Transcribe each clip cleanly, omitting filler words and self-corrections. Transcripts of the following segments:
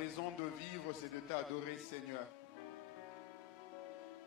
raison de vivre, c'est de t'adorer, Seigneur.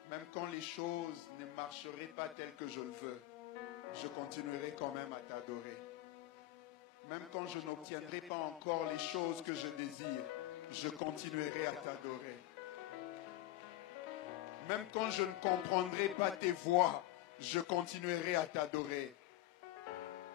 Même quand les choses ne marcheraient pas telles que je le veux, je continuerai quand même à t'adorer. Même quand je n'obtiendrai pas encore les choses que je désire, je continuerai à t'adorer. Même quand je ne comprendrai pas tes voies, je continuerai à t'adorer.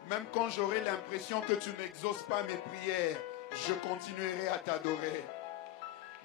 Même quand j'aurai l'impression que tu n'exauces pas mes prières, je continuerai à t'adorer.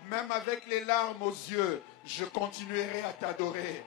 Même avec les larmes aux yeux, je continuerai à t'adorer.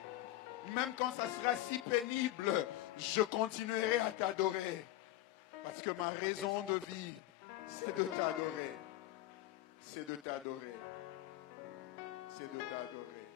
Même quand ça sera si pénible, je continuerai à t'adorer. Parce que ma raison de vie, c'est de t'adorer. C'est de t'adorer. C'est de t'adorer.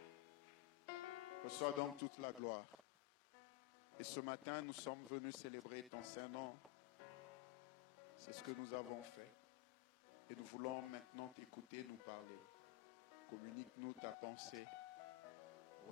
Reçois donc toute la gloire. Et ce matin, nous sommes venus célébrer ton Saint-Nom. C'est ce que nous avons fait. Et nous voulons maintenant t'écouter, nous parler. Communique-nous ta pensée.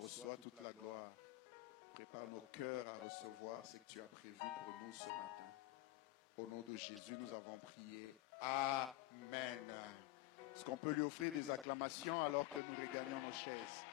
Reçois toute la gloire. Prépare nos cœurs à recevoir ce que tu as prévu pour nous ce matin. Au nom de Jésus, nous avons prié. Amen. Est-ce qu'on peut lui offrir des acclamations alors que nous regagnons nos chaises?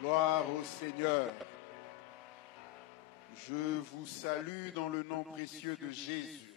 Gloire au Seigneur. Je vous salue dans le nom précieux de Jésus.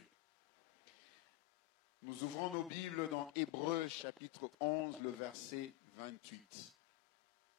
Nous ouvrons nos Bibles dans Hébreux chapitre 11, le verset 28.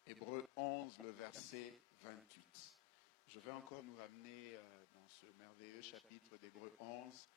Hébreux 11, le verset 28. Je vais encore nous ramener dans ce merveilleux chapitre d'Hébreux 11.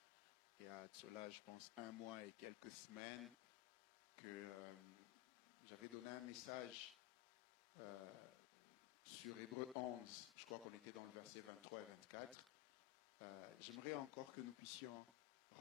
Il y a cela, je pense, 1 mois et quelques semaines que j'avais donné un message sur Hébreux 11. Je crois qu'on était dans le verset 23 et 24. J'aimerais encore que nous puissions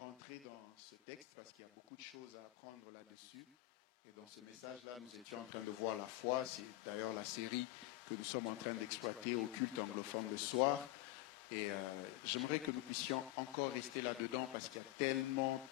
rentrer dans ce texte parce qu'il y a beaucoup de choses à apprendre là-dessus. Et dans ce message-là, nous étions en train de voir la foi. C'est d'ailleurs la série que nous sommes en train d'exploiter au culte anglophone le soir. Et j'aimerais que nous puissions encore rester là-dedans parce qu'il y a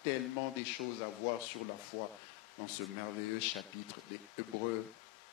tellement des choses à voir sur la foi dans ce merveilleux chapitre d'Hébreux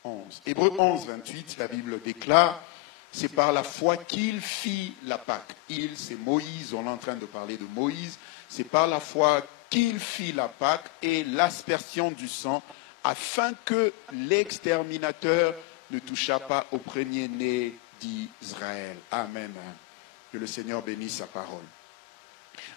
11. Hébreux 11, 28, la Bible déclare, c'est par la foi qu'il fit la Pâque. Il, c'est Moïse, on est en train de parler de Moïse. C'est par la foi qu'il fit la Pâque et l'aspersion du sang, afin que l'exterminateur ne touchât pas au premier-né d'Israël. Amen. Que le Seigneur bénisse sa parole.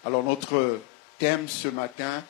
Alors notre thème ce matin,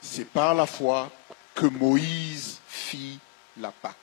c'est par la foi que Moïse fit la Pâque.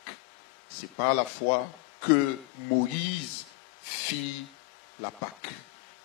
C'est par la foi que Moïse fit la Pâque.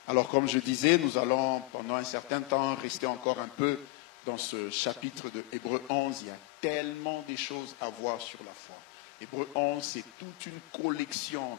Alors comme je disais, nous allons pendant un certain temps rester encore un peu dans ce chapitre de Hébreux 11. Il y a tellement de choses à voir sur la foi. Hébreux 11, c'est toute une collection,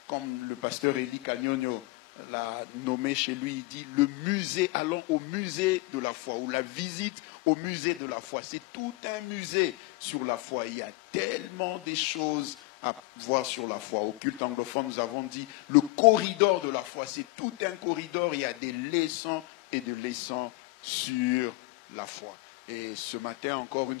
comme le pasteur Élie Cagnogno l'a nommé chez lui, il dit le musée, allons au musée de la foi, ou la visite au musée de la foi. C'est tout un musée sur la foi. Il y a tellement de choses à voir sur la foi. Au culte anglophone, nous avons dit le corridor de la foi. C'est tout un corridor. Il y a des leçons et des leçons sur la foi. Et ce matin, encore une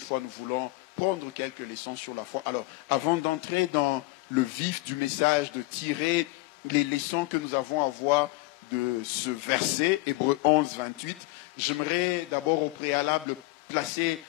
fois, nous voulons prendre quelques leçons sur la foi. Alors, avant d'entrer dans le vif du message, de tirer les leçons que nous avons à voir de ce verset, Hébreux 11, 28, j'aimerais d'abord au préalable placer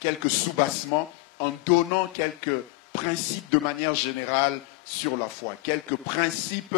quelques soubassements en donnant quelques principes de manière générale sur la foi. Quelques principes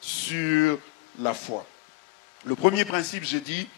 sur la foi. Le premier principe, j'ai dit,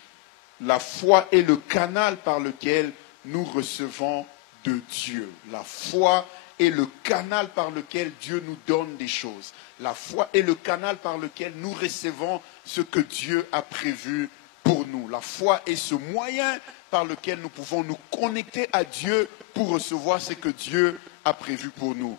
la foi est le canal par lequel nous recevons de Dieu. La foi est le canal par lequel Dieu nous donne des choses. La foi est le canal par lequel nous recevons ce que Dieu a prévu pour nous. La foi est ce moyen par lequel nous pouvons nous connecter à Dieu pour recevoir ce que Dieu a prévu pour nous.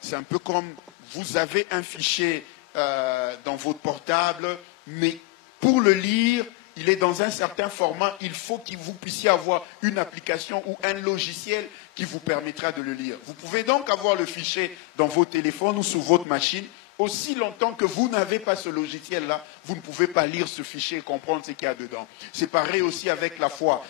C'est un peu comme vous avez un fichier dans votre portable, mais pour le lire, il est dans un certain format, il faut que vous puissiez avoir une application ou un logiciel qui vous permettra de le lire. Vous pouvez donc avoir le fichier dans vos téléphones ou sur votre machine. Aussi longtemps que vous n'avez pas ce logiciel-là, vous ne pouvez pas lire ce fichier et comprendre ce qu'il y a dedans. C'est pareil aussi avec la foi.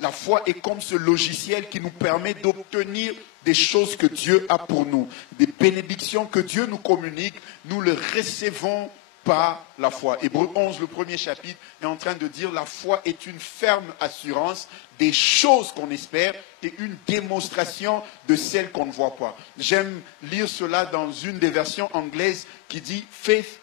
La foi est comme ce logiciel qui nous permet d'obtenir des choses que Dieu a pour nous. Des bénédictions que Dieu nous communique, nous les recevons par la foi. Hébreux 11, le premier chapitre, est en train de dire la foi est une ferme assurance des choses qu'on espère et une démonstration de celles qu'on ne voit pas. J'aime lire cela dans une des versions anglaises qui dit « Faith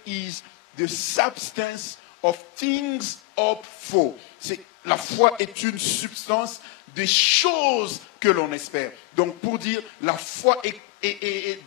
is the substance of things hoped for ». La foi est une substance des choses que l'on espère. Donc pour dire la foi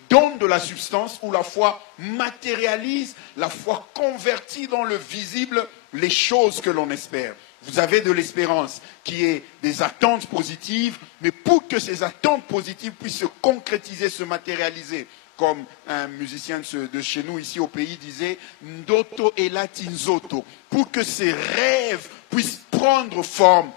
donne de la substance, ou la foi matérialise, la foi convertit dans le visible les choses que l'on espère. Vous avez de l'espérance qui est des attentes positives, mais pour que ces attentes positives puissent se concrétiser, se matérialiser, comme un musicien de chez nous ici au pays disait, Ndoto et Latinzoto, pour que ces rêves puissent prendre forme,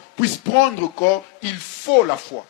puissent prendre corps, il faut la foi.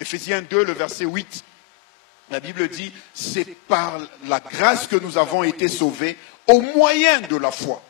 Éphésiens 2, le verset 8. La Bible dit, c'est par la grâce que nous avons été sauvés au moyen de la foi.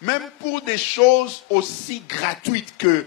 Même pour des choses aussi gratuites que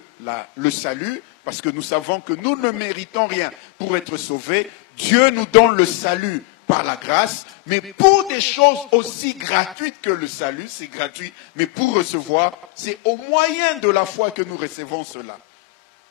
le salut, parce que nous savons que nous ne méritons rien pour être sauvés, Dieu nous donne le salut par la grâce, mais pour des choses aussi gratuites que le salut, c'est gratuit, mais pour recevoir, c'est au moyen de la foi que nous recevons cela.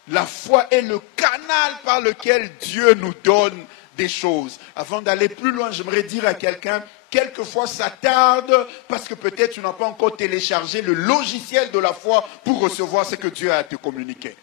La foi est le canal par lequel Dieu nous donne des choses. Avant d'aller plus loin, j'aimerais dire à quelqu'un, quelquefois ça tarde parce que peut-être tu n'as pas encore téléchargé le logiciel de la foi pour recevoir ce que Dieu a à te communiquer.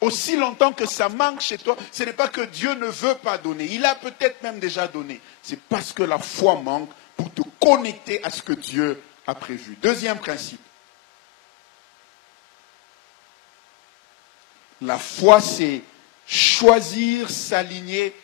Aussi longtemps que ça manque chez toi, ce n'est pas que Dieu ne veut pas donner. Il a peut-être même déjà donné. C'est parce que la foi manque pour te connecter à ce que Dieu a prévu. Deuxième principe. La foi, c'est choisir, s'aligner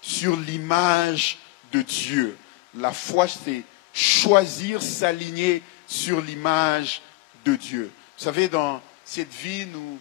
sur l'image de Dieu. La foi, c'est choisir, s'aligner sur l'image de Dieu. Vous savez, dans cette vie, nous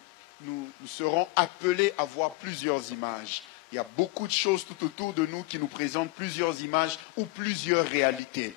serons appelés à voir plusieurs images. Il y a beaucoup de choses tout autour de nous qui nous présentent plusieurs images ou plusieurs réalités.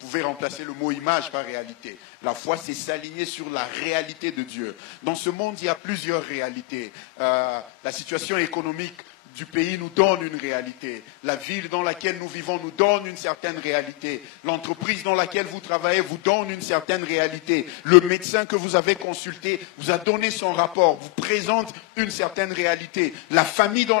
Vous pouvez remplacer le mot image par réalité. La foi, c'est s'aligner sur la réalité de Dieu. Dans ce monde, il y a plusieurs réalités. La situation économique du pays nous donne une réalité. La ville dans laquelle nous vivons nous donne une certaine réalité. L'entreprise dans laquelle vous travaillez vous donne une certaine réalité. Le médecin que vous avez consulté vous a donné son rapport, vous présente une certaine réalité. La famille dans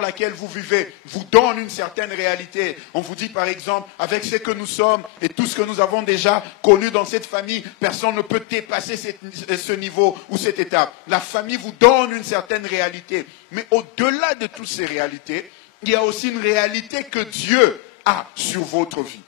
laquelle vous vivez vous donne une certaine réalité. On vous dit par exemple, avec ce que nous sommes et tout ce que nous avons déjà connu dans cette famille, personne ne peut dépasser ce niveau ou cette étape. La famille vous donne une certaine réalité. Mais au-delà de toutes ces réalités, il y a aussi une réalité que Dieu a sur votre vie.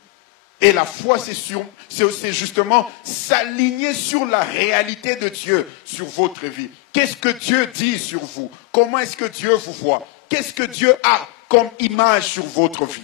Et la foi, c'est justement s'aligner sur la réalité de Dieu sur votre vie. Qu'est-ce que Dieu dit sur vous? Comment est-ce que Dieu vous voit? Qu'est-ce que Dieu a comme image sur votre vie?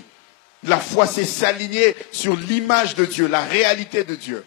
La foi, c'est s'aligner sur l'image de Dieu, la réalité de Dieu.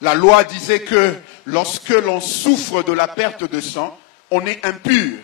La loi disait que lorsque l'on souffre de la perte de sang, on est impur.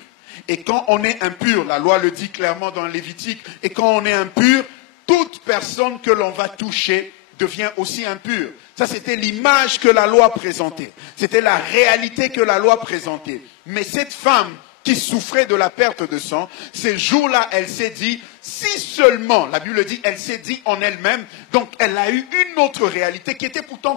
Et quand on est impur, la loi le dit clairement dans Lévitique, et quand on est impur, toute personne que l'on va toucher devient aussi impure. Ça, c'était l'image que la loi présentait. C'était la réalité que la loi présentait. Mais cette femme qui souffrait de la perte de sang, ces jours-là, elle s'est dit, si seulement, la Bible dit, elle s'est dit en elle-même, donc elle a eu une autre réalité qui était pourtant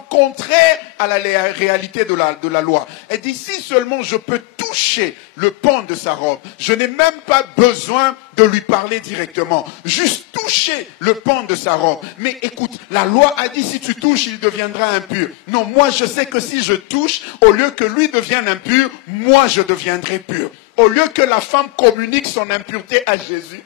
contraire à la réalité de la loi. Elle dit, si seulement je peux toucher le pan de sa robe, je n'ai même pas besoin de lui parler directement, juste toucher le pan de sa robe. Mais écoute, la loi a dit, si tu touches, il deviendra impur. Non, moi je sais que si je touche, au lieu que lui devienne impur, moi je deviendrai pur. Au lieu que la femme communique son impureté à Jésus,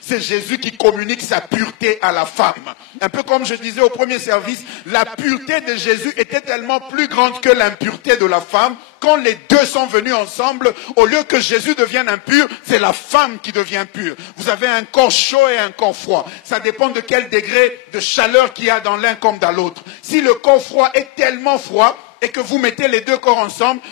c'est Jésus qui communique sa pureté à la femme. Un peu comme je disais au premier service, la pureté de Jésus était tellement plus grande que l'impureté de la femme. Quand les deux sont venus ensemble, au lieu que Jésus devienne impur, c'est la femme qui devient pure. Vous avez un corps chaud et un corps froid. Ça dépend de quel degré de chaleur qu'il y a dans l'un comme dans l'autre. Si le corps froid est tellement froid, et que vous mettez les deux corps ensemble,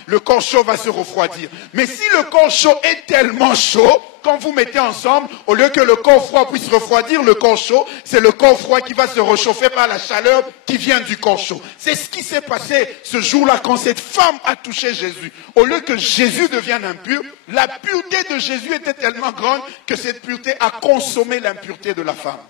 le corps chaud va se refroidir. Mais si le corps chaud est tellement chaud, quand vous mettez ensemble, au lieu que le corps froid puisse refroidir le corps chaud, c'est le corps froid qui va se réchauffer par la chaleur qui vient du corps chaud. C'est ce qui s'est passé ce jour-là quand cette femme a touché Jésus. Au lieu que Jésus devienne impur, la pureté de Jésus était tellement grande que cette pureté a consommé l'impureté de la femme.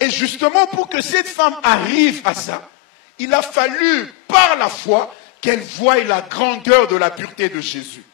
Et justement, pour que cette femme arrive à ça, il a fallu, par la foi, qu'elle voie la grandeur de la pureté de Jésus.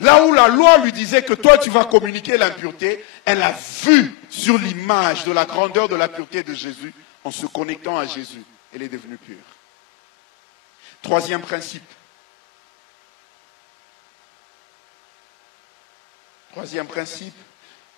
Là où la loi lui disait que toi tu vas communiquer l'impureté, elle a vu sur l'image de la grandeur de la pureté de Jésus, en se connectant à Jésus, elle est devenue pure. Troisième principe. Troisième principe,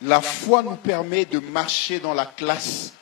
la foi nous permet de marcher dans la classe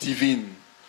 divine.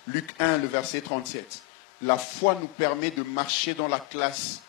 Luc 1, le verset 37. La foi nous permet de marcher dans la classe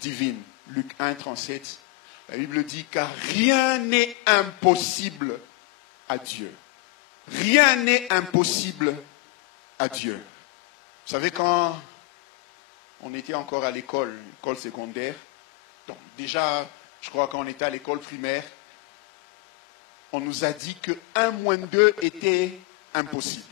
divine. Luc 1, 37. La Bible dit, car rien n'est impossible à Dieu. Rien n'est impossible à Dieu. Vous savez, quand on était encore à l'école secondaire, donc déjà, je crois quand on était à l'école primaire, on nous a dit que 1 moins 2 était impossible.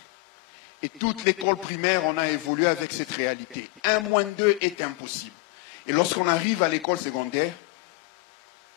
Et toute l'école primaire, on a évolué avec cette réalité. 1 moins 2 est impossible. Et lorsqu'on arrive à l'école secondaire,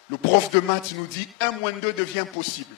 le prof de maths nous dit 1 moins 2 devient possible.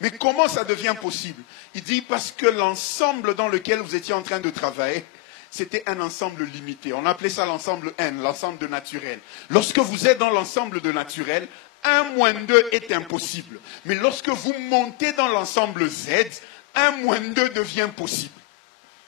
Mais comment ça devient possible? Il dit parce que l'ensemble dans lequel vous étiez en train de travailler, c'était un ensemble limité. On appelait ça l'ensemble N, l'ensemble de naturel. Lorsque vous êtes dans l'ensemble de naturel, 1 moins 2 est impossible. Mais lorsque vous montez dans l'ensemble Z, 1 moins 2 devient possible.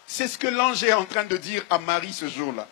C'est ce que l'ange est en train de dire à Marie ce jour-là.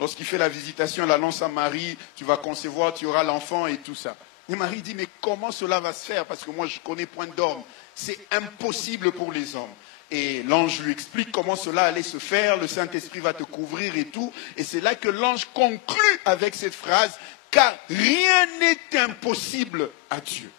Lorsqu'il fait la visitation, il annonce à Marie, tu vas concevoir, tu auras l'enfant et tout ça. Et Marie dit, mais comment cela va se faire? Parce que moi, je connais point d'homme. C'est impossible pour les hommes. Et l'ange lui explique comment cela allait se faire. Le Saint-Esprit va te couvrir et tout. Et c'est là que l'ange conclut avec cette phrase, car rien n'est impossible à Dieu.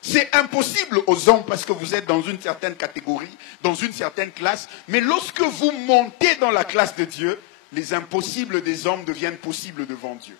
C'est impossible aux hommes parce que vous êtes dans une certaine catégorie, dans une certaine classe. Mais lorsque vous montez dans la classe de Dieu, les impossibles des hommes deviennent possibles devant Dieu.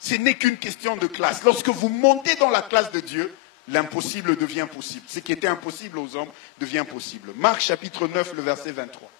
Ce n'est qu'une question de classe. Lorsque vous montez dans la classe de Dieu, l'impossible devient possible. Ce qui était impossible aux hommes devient possible. Marc chapitre 9, le verset 23.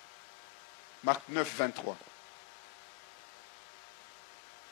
Marc 9, 23.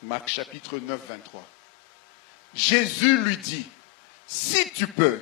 Marc chapitre 9, 23. Jésus lui dit, si tu peux,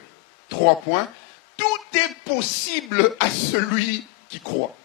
3 points, tout est possible à celui qui croit.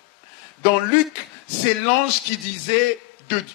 Dans Luc, c'est l'ange qui disait,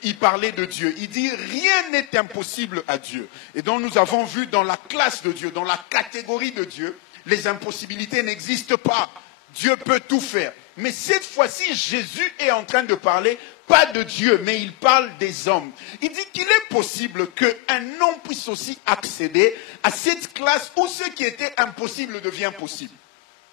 il parlait de Dieu. Il dit, rien n'est impossible à Dieu. Et donc nous avons vu dans la classe de Dieu, dans la catégorie de Dieu, les impossibilités n'existent pas. Dieu peut tout faire. Mais cette fois-ci, Jésus est en train de parler, pas de Dieu, mais il parle des hommes. Il dit qu'il est possible qu'un homme puisse aussi accéder à cette classe où ce qui était impossible devient possible.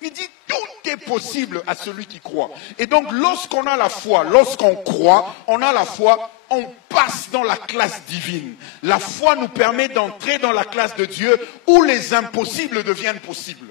Il dit tout est possible à celui qui croit. Et donc lorsqu'on a la foi, lorsqu'on croit, on a la foi, on passe dans la classe divine. La foi nous permet d'entrer dans la classe de Dieu où les impossibles deviennent possibles.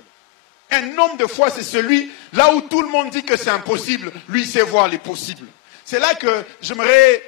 Un homme de foi, c'est celui, là où tout le monde dit que c'est impossible, lui sait voir les possibles. C'est là que j'aimerais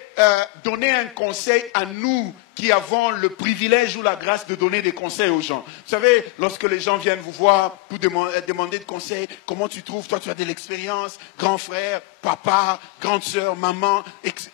donner un conseil à nous qui avons le privilège ou la grâce de donner des conseils aux gens. Vous savez, lorsque les gens viennent vous voir pour demander des conseils, comment tu trouves, toi tu as de l'expérience, grand frère, papa, grande sœur, maman,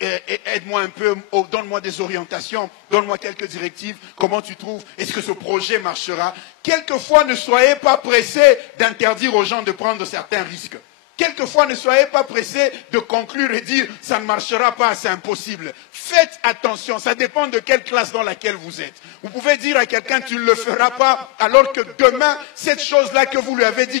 aide-moi un peu, donne-moi des orientations, donne-moi quelques directives, comment tu trouves, est-ce que ce projet marchera? Quelquefois, ne soyez pas pressés d'interdire aux gens de prendre certains risques. Quelquefois, ne soyez pas pressés de conclure et dire « ça ne marchera pas, c'est impossible ». Faites attention, ça dépend de quelle classe dans laquelle vous êtes. Vous pouvez dire à quelqu'un « tu ne le feras pas » alors que demain, cette chose-là que vous lui avez dit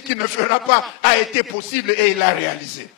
qu'il ne fera pas a été possible et il l'a réalisé.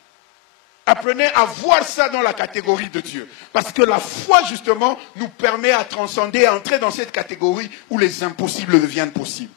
Apprenez à voir ça dans la catégorie de Dieu. Parce que la foi, justement, nous permet à transcender, à entrer dans cette catégorie où les impossibles deviennent possibles.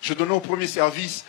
Je donnais au premier service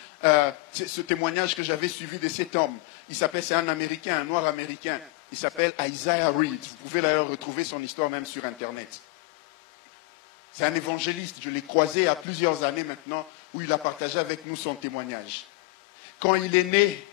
ce témoignage que j'avais suivi de cet homme. C'est un Américain, un noir américain. Il s'appelle Isaiah Reed. Vous pouvez d'ailleurs retrouver son histoire même sur Internet. C'est un évangéliste. Je l'ai croisé il y a plusieurs années maintenant où il a partagé avec nous son témoignage. Quand il est né,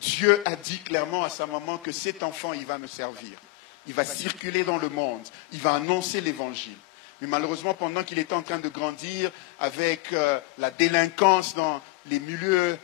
Dieu a dit clairement à sa maman que cet enfant, il va me servir. Il va circuler dans le monde. Il va annoncer l'évangile. Mais malheureusement, pendant qu'il était en train de grandir avec la délinquance dans les milieux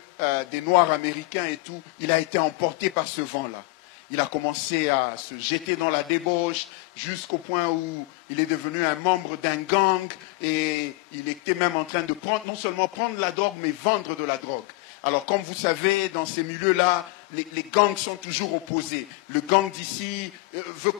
des Noirs américains et tout, il a été emporté par ce vent-là. Il a commencé à se jeter dans la débauche jusqu'au point où il est devenu un membre d'un gang et il était même en train de prendre, non seulement prendre la drogue, mais vendre de la drogue. Alors, comme vous savez, dans ces milieux-là, les gangs sont toujours opposés. Le gang d'ici veut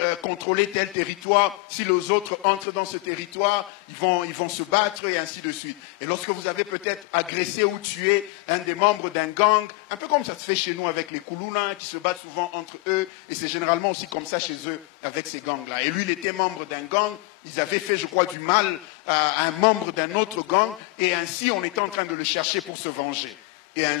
contrôler tel territoire. Si les autres entrent dans ce territoire, ils vont se battre et ainsi de suite. Et lorsque vous avez peut-être agressé ou tué un des membres d'un gang, un peu comme ça se fait chez nous avec les Kuluna, qui se battent souvent entre eux, et c'est généralement aussi comme ça chez eux avec ces gangs-là. Et lui, il était membre d'un gang. Ils avaient fait, je crois, du mal à un membre d'un autre gang, et ainsi on était en train de le chercher pour se venger. Et un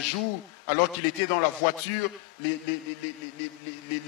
jour, alors qu'il était dans la voiture, les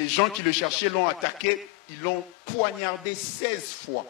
gens qui le cherchaient l'ont attaqué, ils l'ont poignardé 16 fois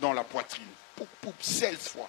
dans la poitrine. 16 fois.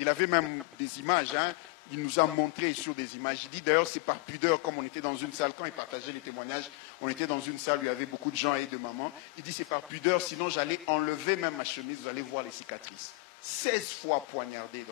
Il avait même des images, hein. Il nous a montré sur des images. Il dit d'ailleurs c'est par pudeur, comme on était dans une salle, quand il partageait les témoignages, on était dans une salle où il y avait beaucoup de gens et de mamans. Il dit c'est par pudeur, sinon j'allais enlever même ma chemise, vous allez voir les cicatrices. 16 fois poignardé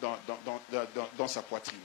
dans sa poitrine.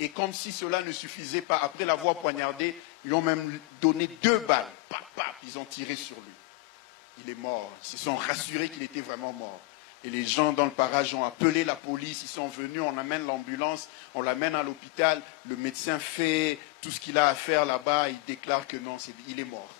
Et comme si cela ne suffisait pas, après l'avoir poignardé, ils lui ont même donné 2 balles. Pap, pap, ils ont tiré sur lui. Il est mort. Ils se sont rassurés qu'il était vraiment mort. Et les gens dans le parage ont appelé la police, ils sont venus, on amène l'ambulance, on l'amène à l'hôpital. Le médecin fait tout ce qu'il a à faire là-bas, il déclare que non, il est mort.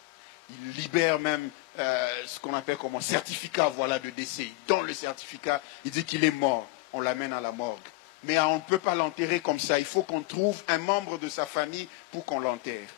Il libère même ce qu'on appelle comme un certificat de décès. Il donne le certificat, il dit qu'il est mort. On l'amène à la morgue. Mais on ne peut pas l'enterrer comme ça. Il faut qu'on trouve un membre de sa famille pour qu'on l'enterre.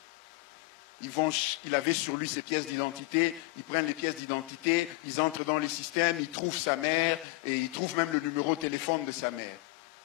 Il avait sur lui ses pièces d'identité. Ils prennent les pièces d'identité, ils entrent dans les systèmes, ils trouvent sa mère et ils trouvent même le numéro de téléphone de sa mère.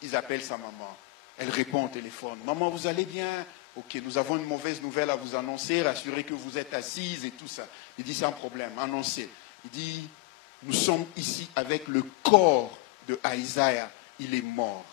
Ils appellent sa maman. Elle répond au téléphone. « Maman, vous allez bien ? Ok, nous avons une mauvaise nouvelle à vous annoncer. Rassurez que vous êtes assise et tout ça. » Il dit « Sans problème, annoncez. » Il dit « Nous sommes ici avec le corps de Isaiah. Il est mort. »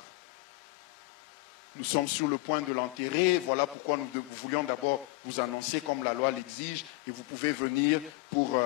Nous sommes sur le point de l'enterrer. Voilà pourquoi nous voulions d'abord vous annoncer comme la loi l'exige. Et vous pouvez venir pour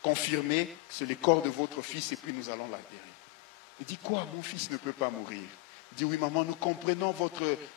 confirmer que c'est le corps de votre fils et puis nous allons l'enterrer. Il dit quoi? Mon fils ne peut pas mourir. Il dit oui maman, nous comprenons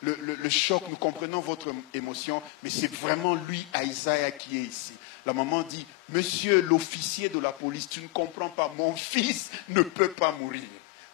le choc, nous comprenons votre émotion, mais c'est vraiment lui, Isaiah, qui est ici. La maman dit, monsieur l'officier de la police, tu ne comprends pas, mon fils ne peut pas mourir.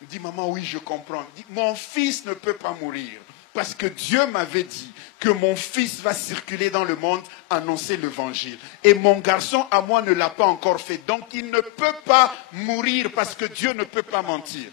Il dit, maman, oui, je comprends. Il dit, mon fils ne peut pas mourir. Parce que Dieu m'avait dit que mon fils va circuler dans le monde, annoncer l'évangile. Et mon garçon à moi ne l'a pas encore fait. Donc il ne peut pas mourir parce que Dieu ne peut pas mentir.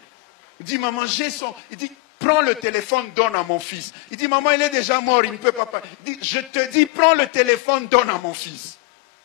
Il dit, maman, j'ai son... Il dit, prends le téléphone, donne à mon fils. Il dit, maman, il est déjà mort, il ne peut pas... Il dit, je te dis, prends le téléphone, donne à mon fils.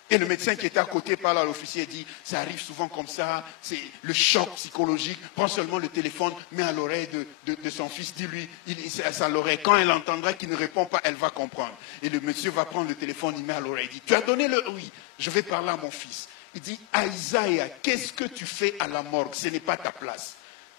Et le médecin qui était à côté parle à l'officier et dit, ça arrive souvent comme ça, c'est le choc psychologique, prends seulement le téléphone, mets à l'oreille de son fils, dis-lui, c'est à l'oreille. Quand elle entendra qu'il ne répond pas, elle va comprendre. Et le monsieur va prendre le téléphone, il met à l'oreille, il dit, tu as donné le... Oui, je vais parler à mon fils. Il dit, Isaiah, qu'est-ce que tu fais à la morgue? Ce n'est pas ta place.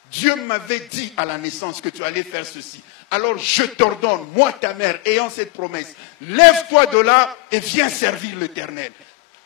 Dieu m'avait dit à la naissance que tu allais faire ceci. Alors je t'ordonne, moi ta mère, ayant cette promesse, lève-toi de là et viens servir l'Éternel.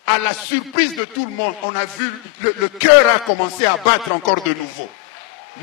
À la surprise de tout le monde, on a vu, le cœur a commencé à battre encore de nouveau.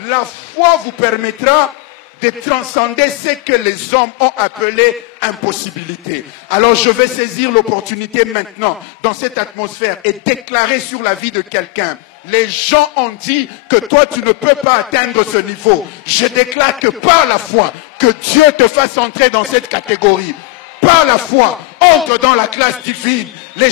La foi vous permettra de transcender ce que les hommes ont appelé impossibilité. Alors je vais saisir l'opportunité maintenant, dans cette atmosphère, et déclarer sur la vie de quelqu'un. Les gens ont dit que toi tu ne peux pas atteindre ce niveau. Je déclare que par la foi, que Dieu te fasse entrer dans cette catégorie. Par la foi, entre dans la classe divine. Les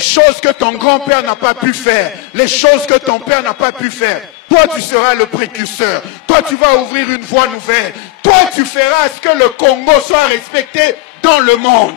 choses que ton grand-père n'a pas pu faire, les choses que ton père n'a pas pu faire, toi tu seras le précurseur. Toi tu vas ouvrir une voie nouvelle. Toi tu feras à ce que le Congo soit respecté dans le monde.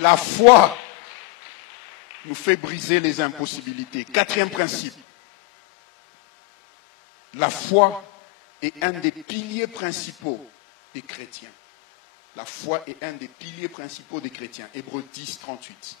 La foi nous fait briser les impossibilités. 4e principe. La foi est un des piliers principaux des chrétiens. La foi est un des piliers principaux des chrétiens. Hébreux 10, 38.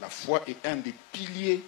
La foi est un des piliers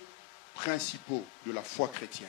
principaux de la foi chrétienne.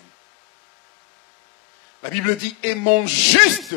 La Bible dit, et mon juste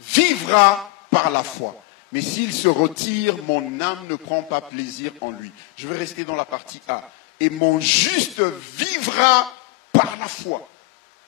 vivra par la foi. Mais s'il se retire, mon âme ne prend pas plaisir en lui. Je vais rester dans la partie A. Et mon juste vivra par la foi.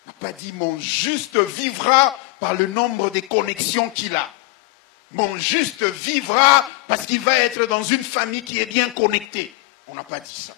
Il n'a pas dit mon juste vivra par le nombre de connexions qu'il a. Mon juste vivra parce qu'il va être dans une famille qui est bien connectée. On n'a pas dit ça.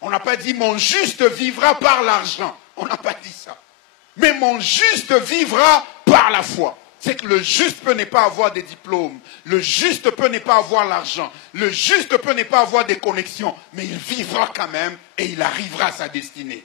On n'a pas dit mon juste vivra par l'argent. On n'a pas dit ça. Mais mon juste vivra par la foi. C'est que le juste peut ne pas avoir des diplômes, le juste peut ne pas avoir l'argent, le juste peut ne pas avoir des connexions, mais il vivra quand même et il arrivera à sa destinée.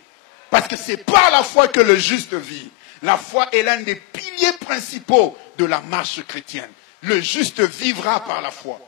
Parce que c'est par la foi que le juste vit. La foi est l'un des piliers principaux de la marche chrétienne. Le juste vivra par la foi.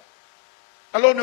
Alors ne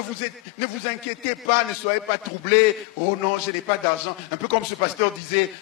vous inquiétez pas, ne soyez pas troublés. Oh non, je n'ai pas d'argent. Un peu comme ce pasteur disait,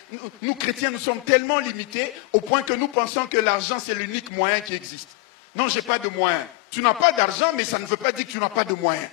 nous chrétiens, nous sommes tellement limités au point que nous pensons que l'argent c'est l'unique moyen qui existe. Non, je n'ai pas de moyens. Tu n'as pas d'argent, mais ça ne veut pas dire que tu n'as pas de moyens.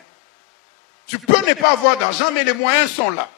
Tu peux ne pas avoir d'argent, mais les moyens sont là.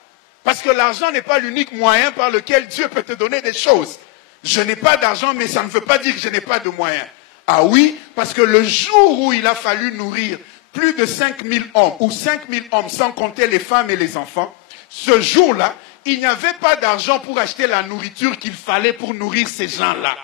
Parce que l'argent n'est pas l'unique moyen par lequel Dieu peut te donner des choses. Je n'ai pas d'argent, mais ça ne veut pas dire que je n'ai pas de moyens. Ah oui, parce que le jour où il a fallu nourrir plus de 5000 hommes, ou 5000 hommes sans compter les femmes et les enfants, ce jour-là, il n'y avait pas d'argent pour acheter la nourriture qu'il fallait pour nourrir ces gens-là.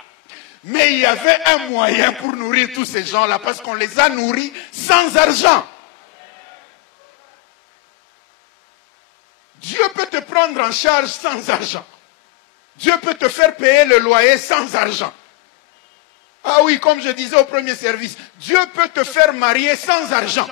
Mais il y avait un moyen pour nourrir tous ces gens-là, parce qu'on les a nourris sans argent. Dieu peut te prendre en charge sans argent. Dieu peut te faire payer le loyer sans argent. Ah oui, comme je disais au premier service, Dieu peut te faire marier sans argent.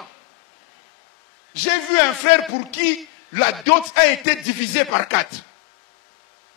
J'ai vu un frère pour qui la dot a été divisée par 4.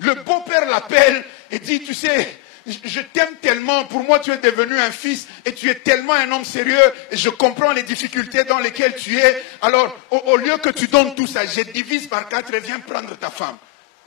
Le beau-père l'appelle et dit, tu sais, je t'aime tellement, pour moi tu es devenu un fils et tu es tellement un homme sérieux et je comprends les difficultés dans lesquelles tu es. Alors, au lieu que tu donnes tout ça, je divise par 4 et viens prendre ta femme.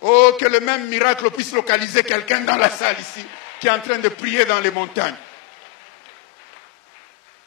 Oh, que le même miracle puisse localiser quelqu'un dans la salle ici qui est en train de prier dans les montagnes.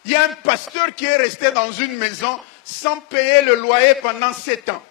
Il y a un pasteur qui est resté dans une maison sans payer le loyer pendant 7 ans.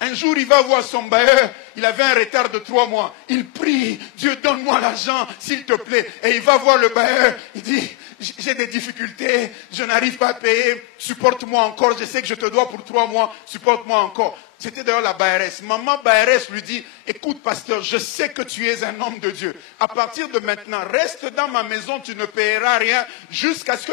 Un jour, il va voir son bailleur, il avait un retard de 3 mois. Il prie, Dieu donne-moi l'argent, s'il te plaît. Et il va voir le bailleur, il dit, j'ai des difficultés, je n'arrive pas à payer, supporte-moi encore, je sais que je te dois pour 3 mois, supporte-moi encore. C'était d'ailleurs la bailleresse. Maman bailleresse lui dit, écoute pasteur, je sais que tu es un homme de Dieu. À partir de maintenant, reste dans ma maison, tu ne payeras rien jusqu'à ce que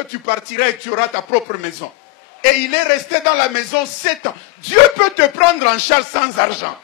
tu partiras et que tu auras ta propre maison. Et il est resté dans la maison 7 ans. Dieu peut te prendre en charge sans argent.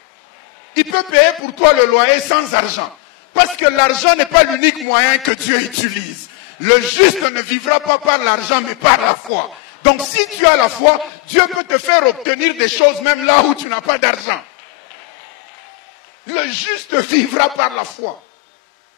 Il peut payer pour toi le loyer sans argent. Parce que l'argent n'est pas l'unique moyen que Dieu utilise. Le juste ne vivra pas par l'argent, mais par la foi. Donc si tu as la foi, Dieu peut te faire obtenir des choses même là où tu n'as pas d'argent. Le juste vivra par la foi.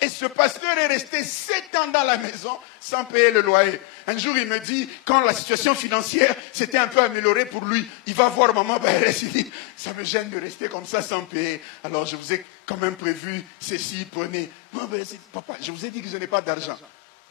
Et ce pasteur est resté 7 ans dans la maison sans payer le loyer. Un jour, il me dit, quand la situation financière s'était un peu améliorée pour lui, il va voir maman Baérès, il dit, ça me gêne de rester comme ça sans payer. Alors, je vous ai quand même prévu ceci, prenez. Non, ben, papa, je vous ai dit que je n'ai pas d'argent.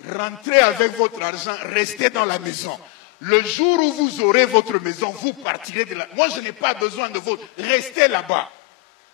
Rentrez avec votre argent, restez dans la maison. Le jour où vous aurez votre maison, vous partirez de là. Moi, je n'ai pas besoin de votre. Restez là-bas.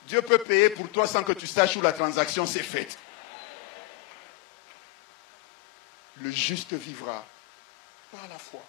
Dieu peut payer pour toi sans que tu saches où la transaction s'est faite. Le juste vivra par la foi.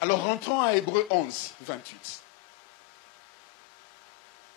Alors rentrons à Hébreux 11, 28.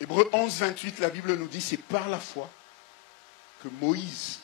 Hébreux 11, 28, la Bible nous dit, c'est par la foi que Moïse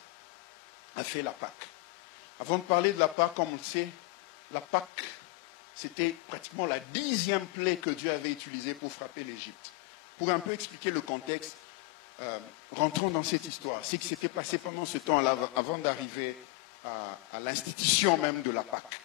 a fait la Pâque. Avant de parler de la Pâque, comme on le sait, la Pâque, c'était pratiquement la 10e plaie que Dieu avait utilisée pour frapper l'Égypte. Pour un peu expliquer le contexte, rentrons dans cette histoire. Ce qui s'était passé pendant ce temps-là, avant d'arriver à l'institution même de la Pâque.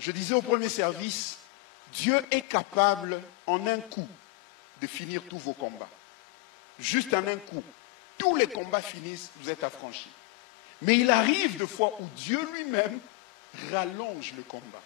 Je disais au premier service, Dieu est capable en un coup de finir tous vos combats. Juste en un coup. Tous les combats finissent, vous êtes affranchis. Mais il arrive de fois où Dieu lui-même rallonge le combat.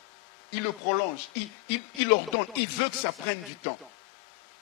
Il le prolonge, il ordonne, il veut que ça prenne du temps.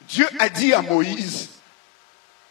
Dieu a dit à Moïse,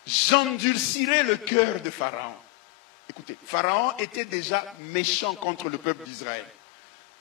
j'endurcirai le cœur de Pharaon. Écoutez, Pharaon était déjà méchant contre le peuple d'Israël.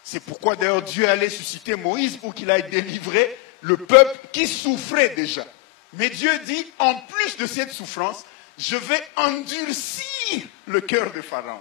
C'est pourquoi d'ailleurs Dieu allait susciter Moïse pour qu'il aille délivrer le peuple qui souffrait déjà. Mais Dieu dit, en plus de cette souffrance, je vais endurcir le cœur de Pharaon.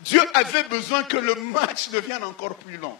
Dieu avait besoin que le match devienne encore plus long.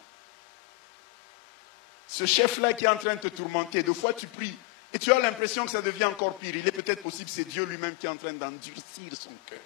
Ce chef-là qui est en train de te tourmenter, deux fois tu pries, et tu as l'impression que ça devient encore pire. Il est peut-être possible que c'est Dieu lui-même qui est en train d'endurcir son cœur.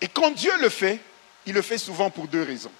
Et quand Dieu le fait, il le fait souvent pour 2 raisons.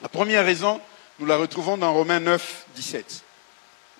La première raison, nous la retrouvons dans Romains 9, 17.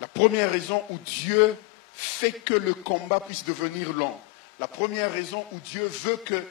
La première raison où Dieu fait que le combat puisse devenir long. La première raison où Dieu veut que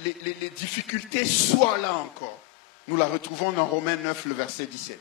les difficultés soient là encore, nous la retrouvons dans Romains 9, le verset 17.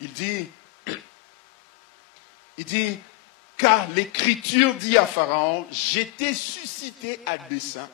Il dit, car l'Écriture dit à Pharaon, j'ai été suscité à dessein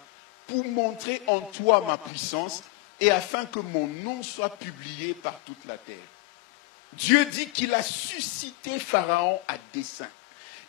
pour montrer en toi ma puissance et afin que mon nom soit publié par toute la terre. Dieu dit qu'il a suscité Pharaon à dessein.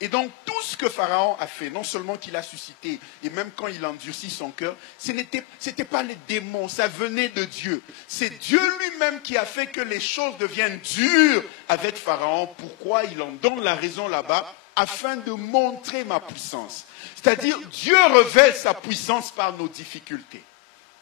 Et donc tout ce que Pharaon a fait, non seulement qu'il a suscité, et même quand il endurcit son cœur, ce n'était pas les démons, ça venait de Dieu. C'est Dieu lui-même qui a fait que les choses deviennent dures avec Pharaon. Pourquoi? Il en donne la raison là-bas, afin de montrer ma puissance. C'est-à-dire, Dieu révèle sa puissance par nos difficultés.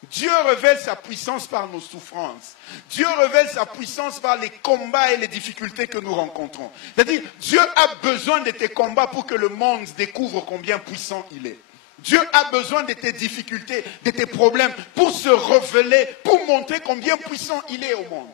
Dieu révèle sa puissance par nos souffrances. Dieu révèle sa puissance par les combats et les difficultés que nous rencontrons. C'est-à-dire, Dieu a besoin de tes combats pour que le monde découvre combien puissant il est. Dieu a besoin de tes difficultés, de tes problèmes, pour se révéler, pour montrer combien puissant il est au monde.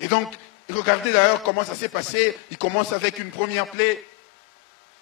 Et donc, regardez d'ailleurs comment ça s'est passé. Il commence avec une première plaie,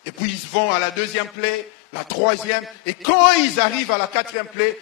et puis ils vont à la deuxième plaie, la troisième, et quand ils arrivent à la quatrième plaie,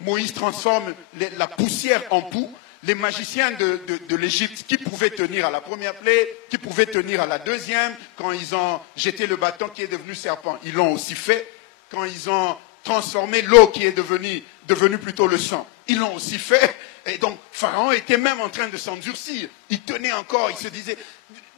Moïse transforme la poussière en poux. Les magiciens de l'Égypte qui pouvaient tenir à la première plaie, qui pouvaient tenir à la deuxième, quand ils ont jeté le bâton qui est devenu serpent, ils l'ont aussi fait. Quand ils ont transformé l'eau qui est devenue plutôt le sang, ils l'ont aussi fait. Et donc Pharaon était même en train de s'endurcir. Il tenait encore, il se disait...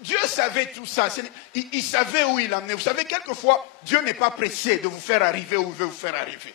Dieu savait tout ça, il savait où il emmenait. Vous savez, quelquefois, Dieu n'est pas pressé de vous faire arriver où il veut vous faire arriver.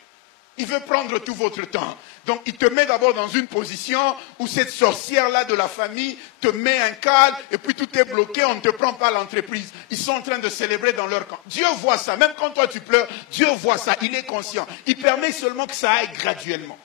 Il veut prendre tout votre temps. Donc, il te met d'abord dans une position où cette sorcière-là de la famille te met un cadre et puis tout est bloqué, on ne te prend pas l'entreprise. Ils sont en train de célébrer dans leur camp. Dieu voit ça. Même quand toi tu pleures, Dieu voit ça. Il est conscient. Il permet seulement que ça aille graduellement.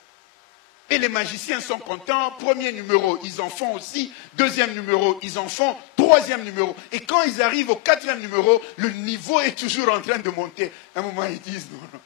Et les magiciens sont contents. Premier numéro, ils en font aussi. Deuxième numéro, ils en font. Troisième numéro. Et quand ils arrivent au quatrième numéro, le niveau est toujours en train de monter. À un moment, ils disent, non, non.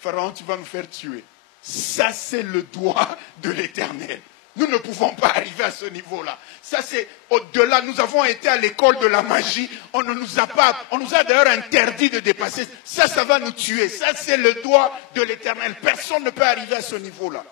Pharaon, tu vas nous faire tuer. Ça, c'est le doigt de l'Éternel. Nous ne pouvons pas arriver à ce niveau-là. Ça, c'est au-delà. Nous avons été à l'école de la magie. On ne nous a pas, on nous a d'ailleurs interdit de dépasser. Ça va nous tuer. Ça, c'est le doigt de l'Éternel. Personne ne peut arriver à ce niveau-là.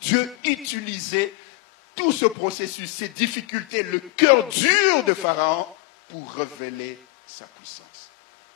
Dieu utilisait tout ce processus, ces difficultés, le cœur dur de Pharaon pour révéler sa puissance.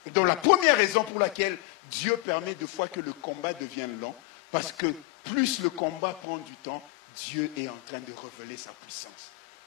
Et donc la première raison pour laquelle Dieu permet de fois que le combat devienne long, parce que plus le combat prend du temps, Dieu est en train de révéler sa puissance.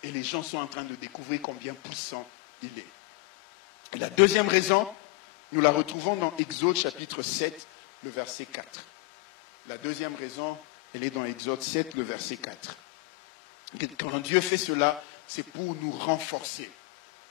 Et les gens sont en train de découvrir combien puissant il est. Et la deuxième raison, nous la retrouvons dans Exode chapitre 7, le verset 4. La deuxième raison, elle est dans Exode 7, le verset 4. Quand Dieu fait cela, c'est pour nous renforcer,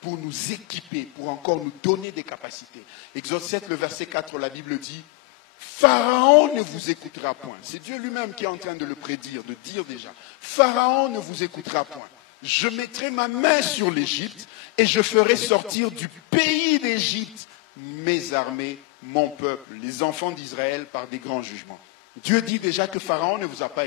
pour nous équiper, pour encore nous donner des capacités. Exode 7, le verset 4, la Bible dit, « Pharaon ne vous écoutera point. » C'est Dieu lui-même qui est en train de le prédire, de dire déjà. « Pharaon ne vous écoutera point. Je mettrai ma main sur l'Égypte et je ferai sortir du pays d'Égypte mes armées, mon peuple, les enfants d'Israël par des grands jugements. » Dieu dit déjà que Pharaon ne vous a pas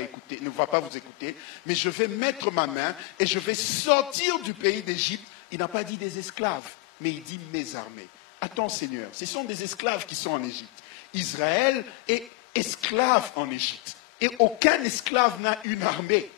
écouté, ne va pas vous écouter, mais je vais mettre ma main et je vais sortir du pays d'Égypte. Il n'a pas dit des esclaves, mais il dit mes armées. Attends Seigneur, ce sont des esclaves qui sont en Égypte. Israël est esclave en Égypte. Et aucun esclave n'a une armée.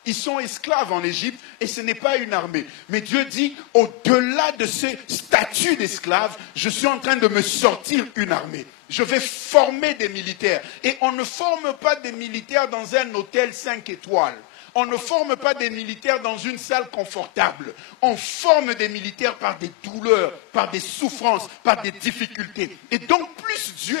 Ils sont esclaves en Égypte et ce n'est pas une armée. Mais Dieu dit, au-delà de ce statut d'esclave, je suis en train de me sortir une armée. Je vais former des militaires. Et on ne forme pas des militaires dans un hôtel 5 étoiles. On ne forme pas des militaires dans une salle confortable. On forme des militaires par des douleurs, par des souffrances, par des difficultés. Et donc, plus Dieu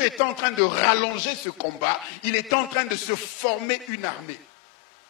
est en train de rallonger ce combat, il est en train de se former une armée.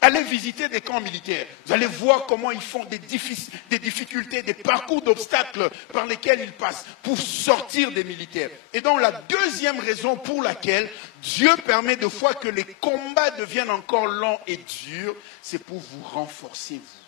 Allez visiter des camps militaires. Vous allez voir comment ils font des difficultés, des parcours d'obstacles par lesquels ils passent pour sortir des militaires. Et donc la deuxième raison pour laquelle Dieu permet de fois que les combats deviennent encore longs et durs, c'est pour vous renforcer, vous.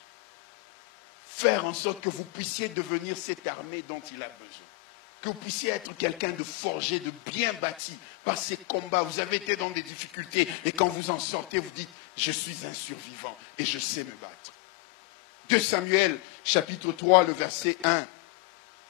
Faire en sorte que vous puissiez devenir cette armée dont il a besoin. Que vous puissiez être quelqu'un de forgé, de bien bâti par ces combats. Vous avez été dans des difficultés et quand vous en sortez, vous dites, je suis un survivant et je sais me battre. 2 Samuel, chapitre 3, le verset 1.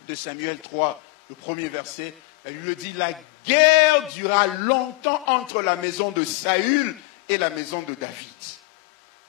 2 Samuel 3, le premier verset. Elle lui dit, la guerre dura longtemps entre la maison de Saül et la maison de David.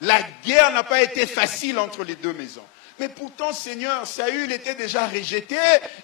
La guerre n'a pas été facile entre les deux maisons. Mais pourtant, Seigneur, Saül était déjà rejeté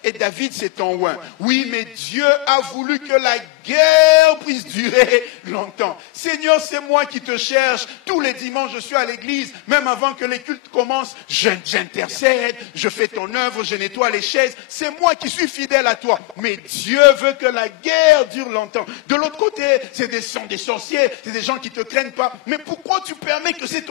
et David s'est en oint. Oui, mais Dieu a voulu que la guerre puisse durer longtemps. Seigneur, c'est moi qui te cherche. Tous les dimanches, je suis à l'église. Même avant que les cultes commencent, j'intercède, je fais ton œuvre, je nettoie les chaises. C'est moi qui suis fidèle à toi. Mais Dieu veut que la guerre dure longtemps. De l'autre côté, sont des sorciers, c'est des gens qui ne te craignent pas. Mais pourquoi tu permets que cette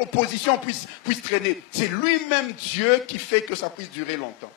opposition puisse traîner? C'est lui-même Dieu qui fait que ça puisse durer longtemps.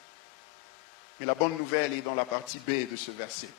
Mais la bonne nouvelle est dans la partie B de ce verset.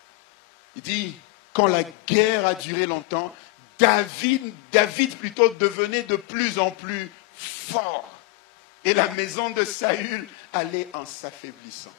Il dit, quand la guerre a duré longtemps, David plutôt devenait de plus en plus fort. Et la maison de Saül allait en s'affaiblissant.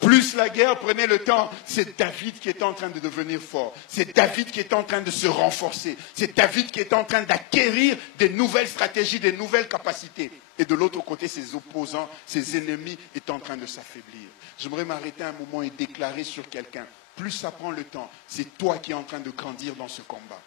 Plus la guerre prenait le temps, c'est David qui était en train de devenir fort. C'est David qui était en train de se renforcer. C'est David qui était en train d'acquérir des nouvelles stratégies, des nouvelles capacités. Et de l'autre côté, ses opposants, ses ennemis étaient en train de s'affaiblir. J'aimerais m'arrêter un moment et déclarer sur quelqu'un. Plus ça prend le temps, c'est toi qui es en train de grandir dans ce combat.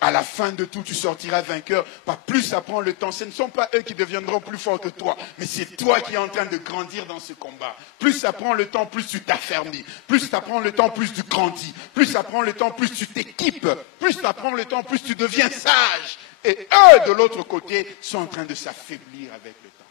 À la fin de tout, tu sortiras vainqueur. Pas plus ça prend le temps. Ce ne sont pas eux qui deviendront plus forts que toi. Mais c'est toi qui es en train de grandir dans ce combat. Plus ça prend le temps, plus tu t'affermis. Plus ça prend le temps, plus tu grandis. Plus ça prend le temps, plus tu t'équipes. Plus ça prend le temps, plus tu deviens sage. Et eux, de l'autre côté, sont en train de s'affaiblir avec le temps.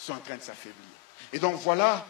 Ils sont en train de s'affaiblir. Et donc voilà,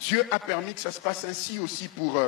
Dieu a permis que ça se passe ainsi aussi pour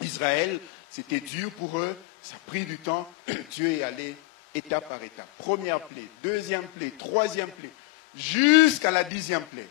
Israël. C'était dur pour eux. Ça a pris du temps. Dieu est allé étape par étape. Première plaie, deuxième plaie, troisième plaie, jusqu'à la 10e plaie.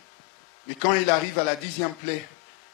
Et quand il arrive à la 10e plaie,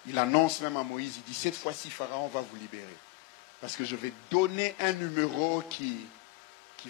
il annonce même à Moïse, il dit, cette fois-ci, Pharaon va vous libérer. Parce que je vais donner un numéro qui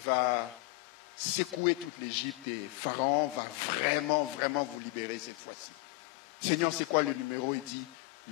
va secouer toute l'Égypte et Pharaon va vraiment, vraiment vous libérer cette fois-ci. Seigneur, c'est quoi le numéro? Il dit,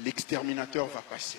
l'exterminateur va passer.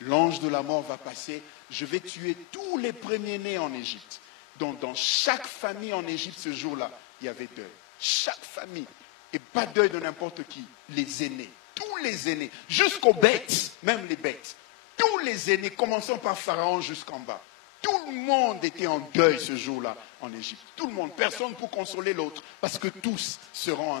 L'ange de la mort va passer. Je vais tuer tous les premiers-nés en Égypte. Donc, dans chaque famille en Égypte, ce jour-là, il y avait deuil. Chaque famille. Et pas deuil de n'importe qui. Les aînés. Tous les aînés. Jusqu'aux bêtes. Même les bêtes. Tous les aînés, commençant par Pharaon jusqu'en bas. Tout le monde était en deuil ce jour-là en Égypte. Tout le monde. Personne pour consoler l'autre. Parce que tous seront en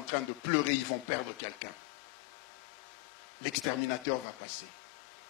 train de pleurer. Ils vont perdre quelqu'un. L'exterminateur va passer.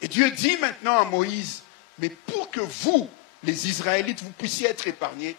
Et Dieu dit maintenant à Moïse, mais pour que vous, les Israélites, vous puissiez être épargnés,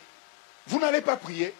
vous n'allez pas prier,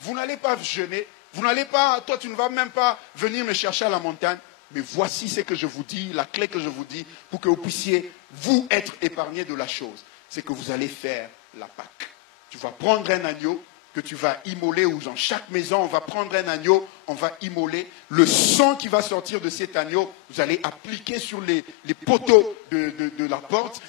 vous n'allez pas jeûner, vous n'allez pas, toi tu ne vas même pas venir me chercher à la montagne, mais voici ce que je vous dis, la clé que je vous dis, pour que vous puissiez, vous, être épargnés de la chose, c'est que vous allez faire la Pâque. Tu vas prendre un agneau que tu vas immoler, ou dans chaque maison, on va prendre un agneau, on va immoler. Le sang qui va sortir de cet agneau, vous allez appliquer sur les poteaux de la porte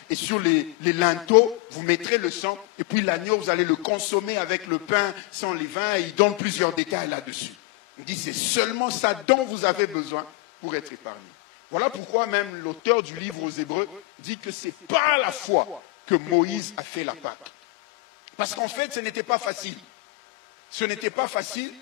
et sur les linteaux, vous mettrez le sang, et puis l'agneau, vous allez le consommer avec le pain sans levain, et il donne plusieurs détails là-dessus. Il dit, c'est seulement ça dont vous avez besoin pour être épargné. Voilà pourquoi même l'auteur du livre aux Hébreux dit que c'est par la foi que Moïse a fait la Pâque. Parce qu'en fait, ce n'était pas facile. Ce n'était pas facile.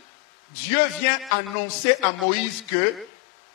Dieu vient annoncer à Moïse que,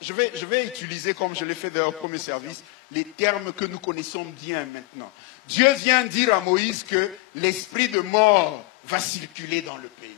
je vais utiliser, comme je l'ai fait dans le premier service, les termes que nous connaissons bien maintenant. Dieu vient dire à Moïse que l'esprit de mort va circuler dans le pays.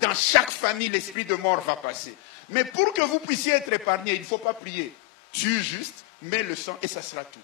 Dans chaque famille, l'esprit de mort va passer. Mais pour que vous puissiez être épargnés, il ne faut pas prier. Tue juste, mets le sang et ça sera tout.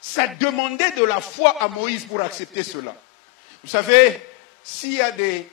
Ça demandait de la foi à Moïse pour accepter cela. Vous savez, s'il y a des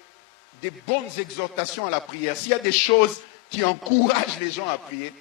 bonnes exhortations à la prière, s'il y a des choses qui encouragent les gens à prier,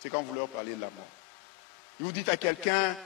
c'est quand vous leur parlez de la mort. Vous dites à quelqu'un,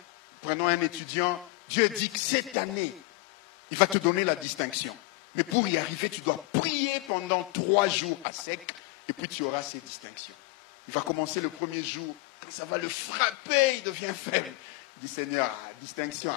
prenons un étudiant, Dieu dit que cette année, il va te donner la distinction. Mais pour y arriver, tu dois prier pendant 3 jours à sec, et puis tu auras ces distinctions. Il va commencer le premier jour, quand ça va le frapper, il devient faible. Il dit, Seigneur, distinction,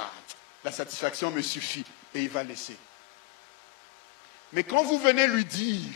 la satisfaction me suffit. Et il va laisser. Mais quand vous venez lui dire,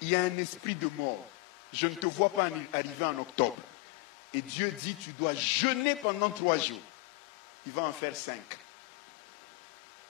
il y a un esprit de mort, je ne te vois pas arriver en octobre. Et Dieu dit, tu dois jeûner pendant 3 jours. Il va en faire 5.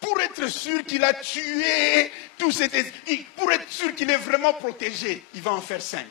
Pour être sûr qu'il a tué tout cet esprit, pour être sûr qu'il est vraiment protégé, il va en faire 5.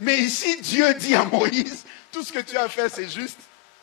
Mais ici, Dieu dit à Moïse, tout ce que tu as fait, c'est juste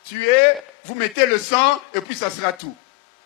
tuez, vous mettez le sang et puis ça sera tout.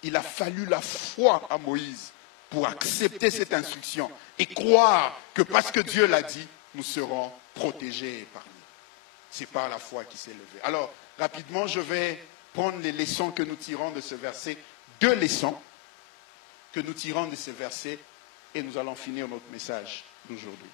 Il a fallu la foi à Moïse pour accepter cette instruction et croire que parce que Dieu l'a dit, nous serons protégés et épargnés. C'est par la foi qu'il s'est levé. Alors, rapidement, je vais prendre les leçons que nous tirons de ce verset. 2 leçons que nous tirons de ce verset et nous allons finir notre message d'aujourd'hui.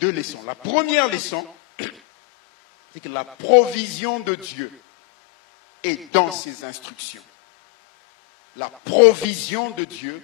2 leçons. La première leçon, c'est que la provision de Dieu est dans ses instructions. La provision de Dieu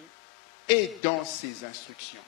est dans ses instructions.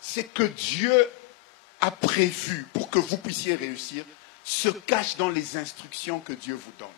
C'est que Dieu a prévu pour que vous puissiez réussir se cache dans les instructions que Dieu vous donne.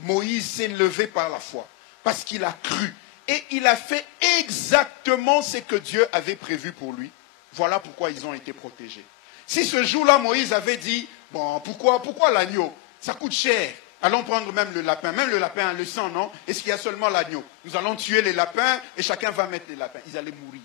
Moïse s'est levé par la foi parce qu'il a cru et il a fait exactement ce que Dieu avait prévu pour lui. Voilà pourquoi ils ont été protégés. Si ce jour-là, Moïse avait dit, bon, pourquoi l'agneau? Ça coûte cher. Allons prendre même le lapin. Même le lapin a le sang, non? Est-ce qu'il y a seulement l'agneau? Nous allons tuer les lapins et chacun va mettre les lapins. Ils allaient mourir.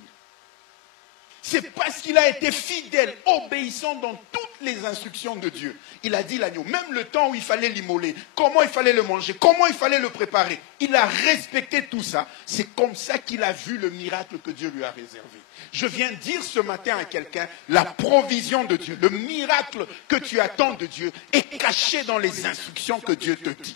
C'est parce qu'il a été fidèle, obéissant dans toutes les instructions de Dieu. Il a dit l'agneau, même le temps où il fallait l'immoler, comment il fallait le manger, comment il fallait le préparer. Il a respecté tout ça. C'est comme ça qu'il a vu le miracle que Dieu lui a réservé. Je viens dire ce matin à quelqu'un, la provision de Dieu, le miracle que tu attends de Dieu est caché dans les instructions que Dieu te dit.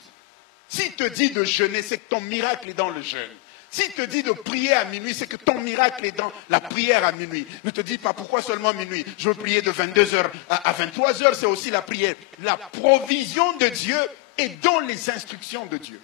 S'il te dit de jeûner, c'est que ton miracle est dans le jeûne. S'il te dit de prier à minuit, c'est que ton miracle est dans la prière à minuit. Ne te dis pas pourquoi seulement minuit. Je veux prier de 22h à 23h, c'est aussi la prière. La provision de Dieu est dans les instructions de Dieu.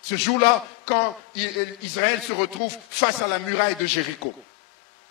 Ce jour-là, quand Israël se retrouve face à la muraille de Jéricho,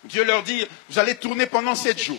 Dieu leur dit, vous allez tourner pendant 7 jours.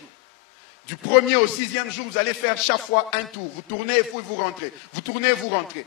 Du 1er au 6e jour, vous allez faire chaque fois un tour. Vous tournez et vous rentrez. Vous tournez et vous rentrez.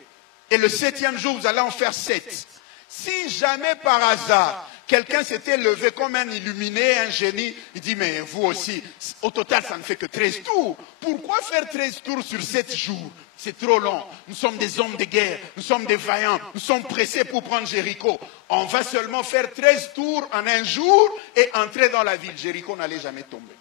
Et le 7e jour, vous allez en faire 7. Si jamais par hasard, quelqu'un s'était levé comme un illuminé, un génie, il dit, mais vous aussi, au total, ça ne fait que 13 tours. Pourquoi faire 13 tours sur 7 jours? C'est trop long. Nous sommes des hommes de guerre, nous sommes des vaillants, nous sommes pressés pour prendre Jéricho. On va seulement faire 13 tours en un jour et entrer dans la ville. Jéricho n'allait jamais tomber.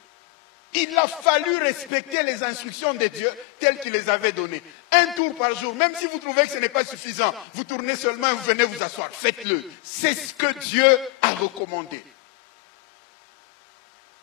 Il a fallu respecter les instructions de Dieu telles qu'il les avait données. Un tour par jour, même si vous trouvez que ce n'est pas suffisant, vous tournez seulement et vous venez vous asseoir. Faites-le. C'est ce que Dieu a recommandé.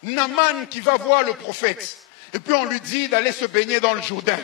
Naaman qui va voir le prophète, et puis on lui dit d'aller se baigner dans le Jourdain.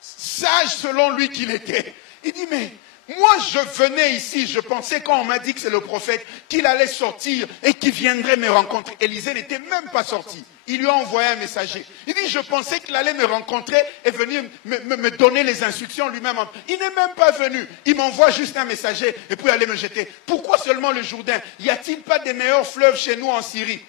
Sage selon lui qu'il était. Il dit, mais moi je venais ici, je pensais quand on m'a dit que c'est le prophète, qu'il allait sortir et qu'il viendrait me rencontrer. Élisée n'était même pas sorti. Il lui a envoyé un messager. Il dit, je pensais qu'il allait me rencontrer et venir me donner les instructions lui-même. Il n'est même pas venu. Il m'envoie juste un messager et puis aller me jeter. Pourquoi seulement le Jourdain? Y a-t-il pas des meilleurs fleuves chez nous en Syrie?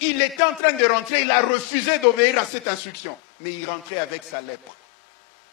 Il était en train de rentrer, il a refusé d'obéir à cette instruction. Mais il rentrait avec sa lèpre.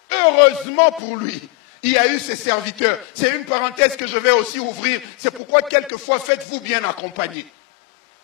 Heureusement pour lui, il y a eu ses serviteurs. C'est une parenthèse que je vais aussi ouvrir. C'est pourquoi quelquefois faites-vous bien accompagner.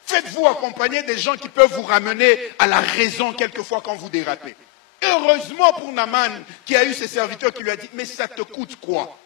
Faites-vous accompagner des gens qui peuvent vous ramener à la raison quelquefois quand vous dérapez. Heureusement pour Naaman qui a eu ses serviteurs qui lui a dit, mais ça te coûte quoi?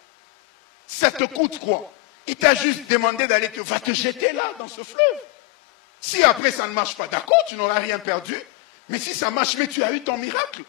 Ça te coûte quoi? Il t'a juste demandé d'aller, va te jeter là dans ce fleuve. Si après ça ne marche pas, d'accord, tu n'auras rien perdu. Mais si ça marche, mais tu as eu ton miracle.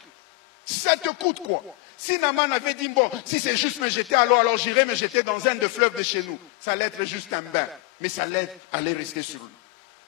Ça te coûte quoi? Si Naaman avait dit, bon, si c'est juste me jeter, alors j'irai me jeter dans un des fleuves de chez nous. Ça allait être juste un bain. Mais ça allait rester sur lui.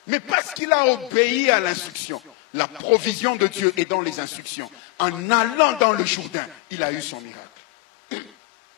Mais parce qu'il a obéi à l'instruction, la provision de Dieu est dans les instructions. En allant dans le Jourdain, il a eu son miracle.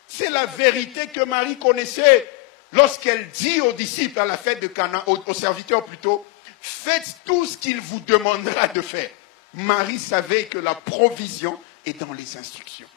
C'est la vérité que Marie connaissait lorsqu'elle dit aux disciples à la fête de Cana, aux serviteurs plutôt, faites tout ce qu'il vous demandera de faire. Marie savait que la provision est dans les instructions.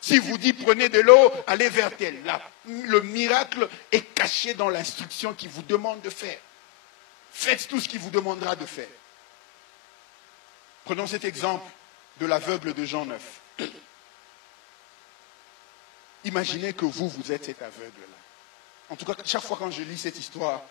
Si vous dit prenez de l'eau, allez vers tel. Le miracle est caché dans l'instruction qu'il vous demande de faire. Faites tout ce qu'il vous demandera de faire. Prenons cet exemple de l'aveugle de Jean 9. Imaginez que vous êtes cet aveugle-là. En tout cas, chaque fois quand je lis cette histoire,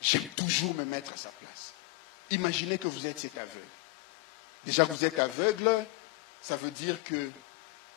j'aime toujours me mettre à sa place. Imaginez que vous êtes cet aveugle. Déjà que vous êtes aveugle, ça veut dire que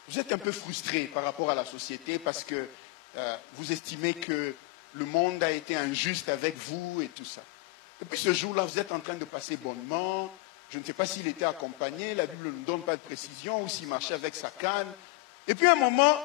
vous êtes un peu frustré par rapport à la société parce que vous estimez que le monde a été injuste avec vous et tout ça. Et puis ce jour-là, vous êtes en train de passer bonnement, Je ne sais pas s'il était accompagné, la Bible ne nous donne pas de précision, ou s'il marchait avec sa canne. Et puis à un moment,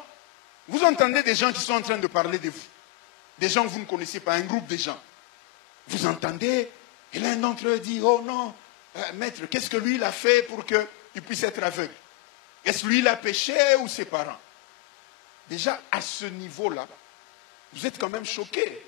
vous entendez des gens qui sont en train de parler de vous. Des gens que vous ne connaissez pas, un groupe de gens. Vous entendez, et l'un d'entre eux dit, oh non, maître, qu'est-ce que lui il a fait pour qu'il puisse être aveugle? Est-ce que lui il a péché ou ses parents? Déjà, à ce niveau-là, vous êtes quand même choqué.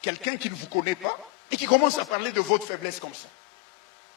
Quelqu'un qui ne vous connaît pas et qui commence à parler de votre faiblesse comme ça.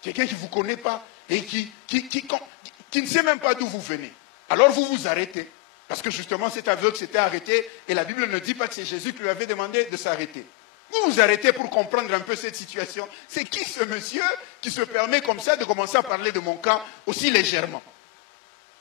Quelqu'un qui ne vous connaît pas et qui ne sait même pas d'où vous venez. Alors vous vous arrêtez. Parce que justement, cet aveugle s'était arrêté et la Bible ne dit pas que c'est Jésus qui lui avait demandé de s'arrêter. Vous vous arrêtez pour comprendre un peu cette situation. C'est qui ce monsieur qui se permet comme ça de commencer à parler de mon cas aussi légèrement?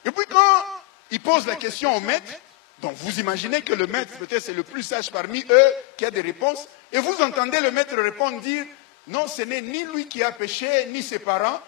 Et puis quand il pose la question au maître, donc vous imaginez que le maître, peut-être c'est le plus sage parmi eux, qui a des réponses, et vous entendez le maître répondre, dire, non, ce n'est ni lui qui a péché, ni ses parents,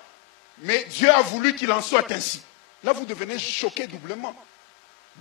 mais Dieu a voulu qu'il en soit ainsi. Là, vous devenez choqué doublement.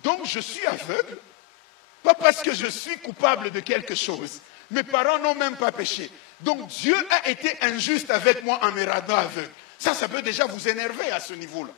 Donc, je suis aveugle, pas parce que je suis coupable de quelque chose. Mes parents n'ont même pas péché. Donc, Dieu a été injuste avec moi en me rendant aveugle. Ça peut déjà vous énerver à ce niveau-là.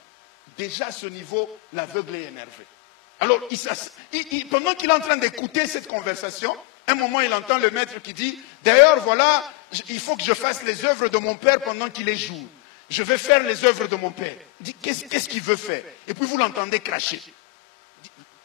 Déjà, à ce niveau, l'aveugle est énervé. Alors, pendant qu'il est en train d'écouter cette conversation, un moment, il entend le maître qui dit, d'ailleurs, voilà, il faut que je fasse les œuvres de mon père pendant qu'il est jour. Je vais faire les œuvres de mon père. Il dit, qu'est-ce qu'il veut faire? Et puis vous l'entendez cracher.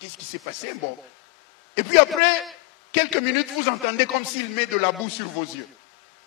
Qu'est-ce qui s'est passé? Bon. Et puis après, quelques minutes, vous entendez comme s'il met de la boue sur vos yeux.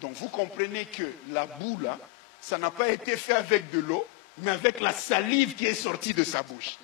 Donc vous comprenez que la boue, là, ça n'a pas été fait avec de l'eau, mais avec la salive qui est sortie de sa bouche.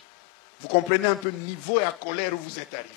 Vous comprenez un peu le niveau et la colère où vous êtes arrivé.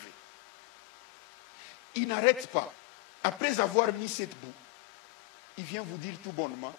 Il n'arrête pas. Après avoir mis cette boue, il vient vous dire tout bonnement,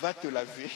va te laver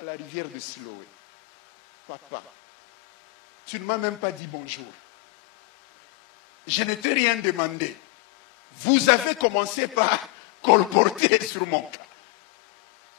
à la rivière de Siloé. Papa, tu ne m'as même pas dit bonjour. Je ne t'ai rien demandé. Vous avez commencé par colporter sur mon cas.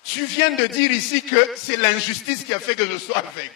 Tu viens de dire ici que c'est l'injustice qui a fait que je sois aveugle.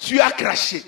Tu as craché.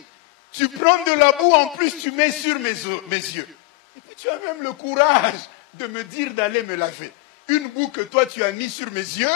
Tu prends de la boue, en plus tu mets sur mes yeux. Et puis tu as même le courage de me dire d'aller me laver. Une boue que toi tu as mis sur mes yeux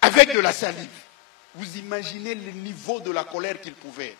avec de la salive. Vous imaginez le niveau de la colère qu'il pouvait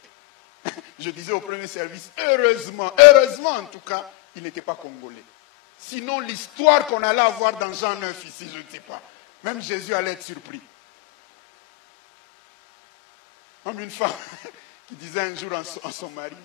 être. Je disais au premier service, heureusement en tout cas, il n'était pas congolais. Sinon l'histoire qu'on allait avoir dans Jean 9 ici, je ne sais pas. Même Jésus allait être surpris. Comme une femme qui disait un jour à son mari,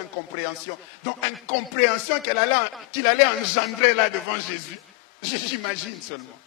incompréhension. Donc incompréhension qu'il allait engendrer là devant Jésus. J'imagine seulement.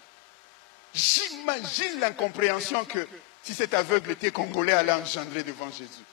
J'imagine l'incompréhension que si cet aveugle était congolais, allait engendrer devant Jésus.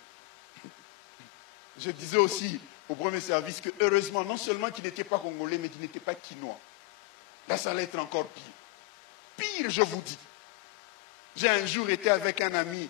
Je disais aussi au premier service que heureusement, non seulement qu'il n'était pas congolais, mais qu'il n'était pas quinois. Là, ça allait être encore pire. Pire, je vous dis. J'ai un jour été avec un ami,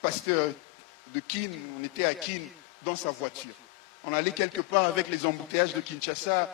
pasteur de Kin, on était à Kin, dans sa voiture. On allait quelque part avec les embouteillages de Kinshasa,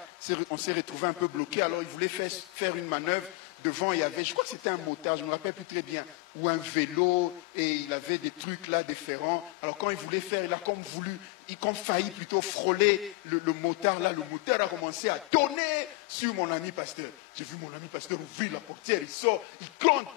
on s'est retrouvé un peu bloqué, alors il voulait faire une manœuvre. Devant, il y avait, je crois que c'était un motard, je ne me rappelle plus très bien, ou un vélo, et il avait des trucs là différents. Alors quand il voulait faire, il a comme failli plutôt frôler le motard là. Le motard a commencé à tonner sur mon ami pasteur. J'ai vu mon ami pasteur ouvrir la portière, il sort, il clonte.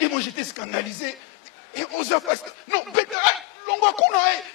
Et moi j'étais scandalisé. Et Osa pasteur, non,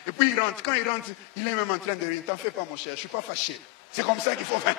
et puis il rentre, quand il rentre, il est même en train de rire. T'en fais pas mon cher, je ne suis pas fâché. C'est comme ça qu'il faut faire.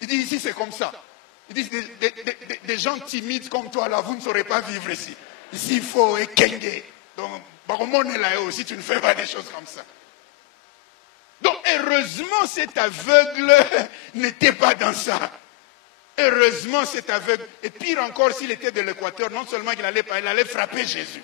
Il dit ici c'est comme ça. Il dit des gens timides comme toi là, vous ne saurez pas vivre ici. Ici il faut ekenge. Donc, si tu ne fais pas des choses comme ça. Donc heureusement cet aveugle n'était pas dans ça. Heureusement cet aveugle. Et pire encore s'il était de l'Équateur, non seulement qu'il allait pas, il allait frapper Jésus.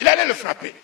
Il allait le frapper.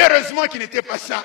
Heureusement qu'il n'était pas ça.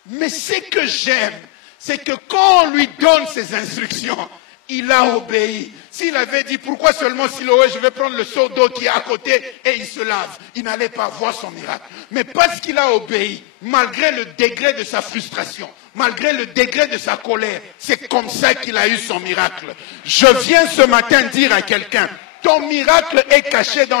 Mais ce que j'aime, c'est que quand on lui donne ses instructions, il a obéi. S'il avait dit, pourquoi seulement Siloé, je vais prendre le seau d'eau qui est à côté et il se lave, il n'allait pas voir son miracle. Mais parce qu'il a obéi, malgré le degré de sa frustration, malgré le degré de sa colère, c'est comme ça qu'il a eu son miracle. Je viens ce matin dire à quelqu'un, ton miracle est caché dans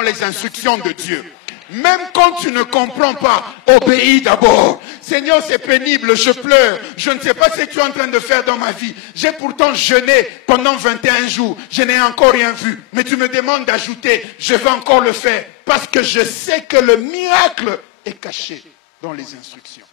les instructions de Dieu. Même quand tu ne comprends pas, obéis d'abord. Seigneur, c'est pénible, je pleure. Je ne sais pas ce que tu es en train de faire dans ma vie. J'ai pourtant jeûné pendant 21 jours. Je n'ai encore rien vu. Mais tu me demandes d'ajouter. Je vais encore le faire. Parce que je sais que le miracle est caché dans les instructions.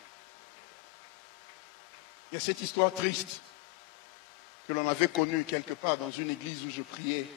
Il y a cette histoire triste que l'on avait connue quelque part dans une église où je priais.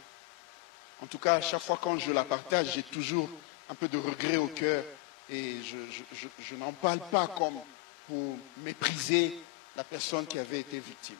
En tout cas, à chaque fois quand je la partage, j'ai toujours un peu de regret au cœur et je n'en parle pas comme pour mépriser la personne qui avait été victime.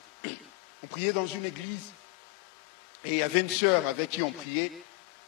On priait dans une église et il y avait une sœur avec qui on priait.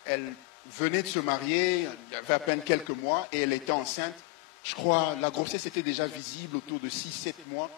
Elle venait de se marier, il y avait à peine quelques mois et elle était enceinte. Je crois la grossesse était déjà visible autour de 6-7 mois.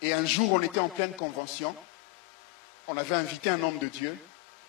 Et un jour, on était en pleine convention. On avait invité un homme de Dieu.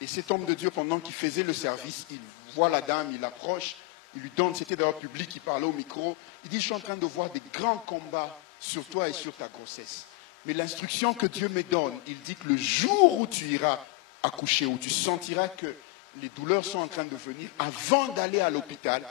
Et cet homme de Dieu, pendant qu'il faisait le service, il voit la dame, il approche, il lui donne, c'était d'ailleurs public, il parlait au micro. Il dit, je suis en train de voir des grands combats sur toi et sur ta grossesse. Mais l'instruction que Dieu me donne, il dit que le jour où tu iras accoucher, où tu sentiras que les douleurs sont en train de venir, avant d'aller à l'hôpital,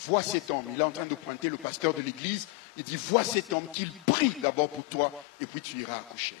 vois cet homme. Il est en train de pointer le pasteur de l'église. Il dit, vois cet homme qu'il prie d'abord pour toi et puis tu iras accoucher.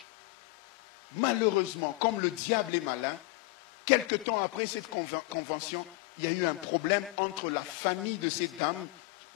Malheureusement, comme le diable est malin, quelque temps après cette convention, il y a eu un problème entre la famille de cette dame,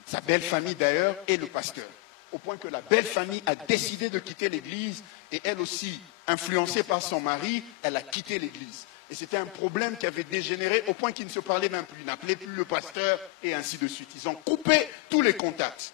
sa belle famille d'ailleurs, et le pasteur. Au point que la belle famille a décidé de quitter l'église et elle aussi, influencée par son mari, elle a quitté l'église. Et c'était un problème qui avait dégénéré au point qu'ils ne se parlaient même plus. Ils n'appelaient plus le pasteur et ainsi de suite. Ils ont coupé tous les contacts.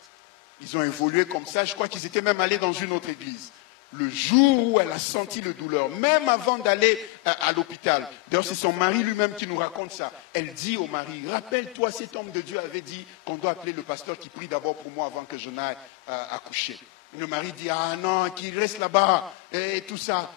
Ils ont évolué comme ça. Je crois qu'ils étaient même allés dans une autre église. Le jour où elle a senti le douleur, même avant d'aller à l'hôpital, d'ailleurs c'est son mari lui-même qui nous raconte ça, elle dit au mari, rappelle-toi, cet homme de Dieu avait dit qu'on doit appeler le pasteur qui prie d'abord pour moi avant que je n'aille accoucher. Le mari dit, ah non, qu'il reste là-bas et tout ça,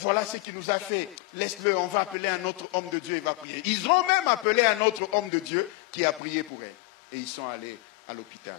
voilà ce qu'il nous a fait, laisse-le, on va appeler un autre homme de Dieu, il va prier. Ils ont même appelé un autre homme de Dieu qui a prié pour elle et ils sont allés à l'hôpital.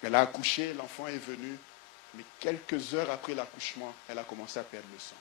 Elle a accouché, l'enfant est venu. Mais quelques heures après l'accouchement, elle a commencé à perdre le sang.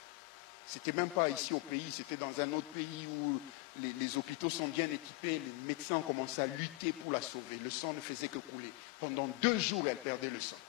Ce n'était même pas ici au pays, c'était dans un autre pays où les hôpitaux sont bien équipés. Les médecins ont commencé à lutter pour la sauver. Le sang ne faisait que couler. Pendant 2 jours, elle perdait le sang.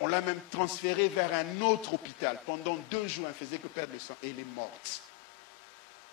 On l'a même transférée vers un autre hôpital. Pendant 2 jours, elle ne faisait que perdre le sang. Et elle est morte.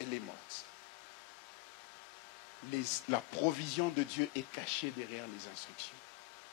Elle est morte. La provision de Dieu est cachée derrière les instructions.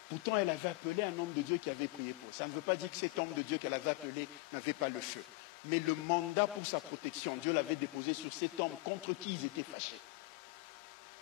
Pourtant, elle avait appelé un homme de Dieu qui avait prié pour. Ça ne veut pas dire que cet homme de Dieu qu'elle avait appelé n'avait pas le feu. Mais le mandat pour sa protection, Dieu l'avait déposé sur cet homme contre qui ils étaient fâchés.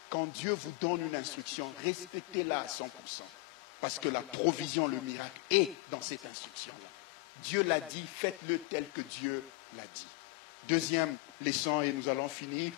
Quand Dieu vous donne une instruction, respectez-la à 100%. Parce que la provision, le miracle est dans cette instruction-là. Dieu l'a dit, faites-le tel que Dieu l'a dit. Deuxième leçon, et nous allons finir.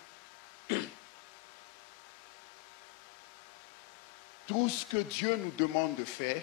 Tout ce que Dieu nous demande de faire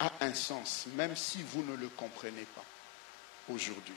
a un sens, même si vous ne le comprenez pas aujourd'hui.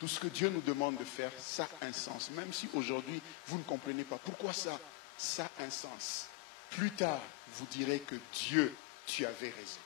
Tout ce que Dieu nous demande de faire, ça a un sens, même si aujourd'hui vous ne comprenez pas. Pourquoi ça? Ça a un sens. Plus tard, vous direz que Dieu, tu avais raison.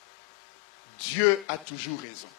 Dieu a toujours raison.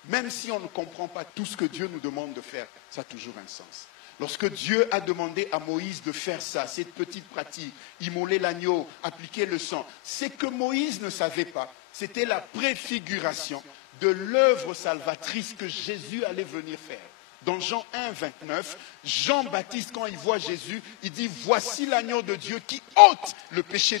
Même si on ne comprend pas tout ce que Dieu nous demande de faire, ça a toujours un sens. Lorsque Dieu a demandé à Moïse de faire ça, cette petite pratique, immoler l'agneau, appliquer le sang, c'est que Moïse ne savait pas. C'était la préfiguration de l'œuvre salvatrice que Jésus allait venir faire. Dans Jean 1, 29, Jean-Baptiste, quand il voit Jésus, il dit « Voici l'agneau de Dieu qui ôte le péché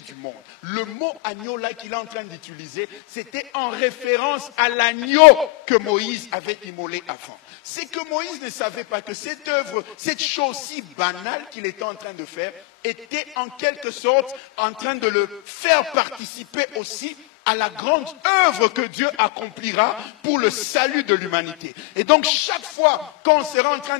du monde ». Le mot « agneau » là qu'il est en train d'utiliser, c'était en référence à l'agneau que Moïse avait immolé avant. C'est que Moïse ne savait pas que cette œuvre, cette chose si banale qu'il était en train de faire, était en quelque sorte en train de le faire participer aussi à la grande œuvre que Dieu accomplira pour le salut de l'humanité. Et donc chaque fois qu'on sera en train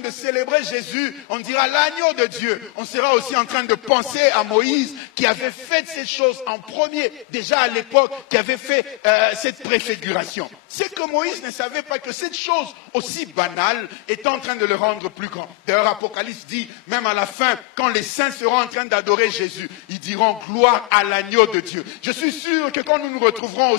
de célébrer Jésus, on dira l'agneau de Dieu. On sera aussi en train de penser à Moïse qui avait fait cette chose en premier, déjà à l'époque, qui avait fait cette préfiguration. C'est que Moïse ne savait pas que cette chose aussi banale est en train de le rendre plus grand. D'ailleurs, Apocalypse dit, même à la fin, quand les saints seront en train d'adorer Jésus, ils diront gloire à l'agneau de Dieu. Je suis sûr que quand nous nous retrouverons au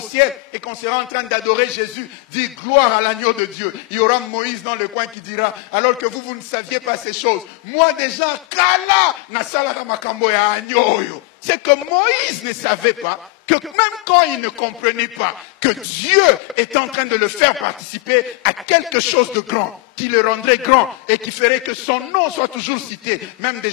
ciel et qu'on sera en train d'adorer Jésus, dire gloire à l'agneau de Dieu. Il y aura Moïse dans le coin qui dira, alors que vous ne saviez pas ces choses. Moi déjà, kala, nasala makambo ya agneau. C'est que Moïse ne savait pas que même quand il ne comprenait pas que Dieu est en train de le faire participer à quelque chose de grand, qui le rendrait grand et qui ferait que son nom soit toujours cité, même des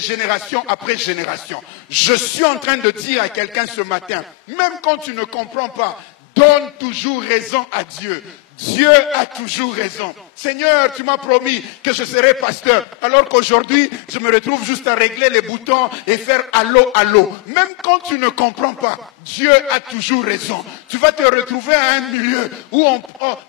générations après générations. Je suis en train de dire à quelqu'un ce matin, même quand tu ne comprends pas, donne toujours raison à Dieu. Dieu a toujours raison. Seigneur, tu m'as promis que je serai pasteur, alors qu'aujourd'hui, je me retrouve juste à régler les boutons et faire allô, allô. Même quand tu ne comprends pas, Dieu a toujours raison. Tu vas te retrouver à un milieu où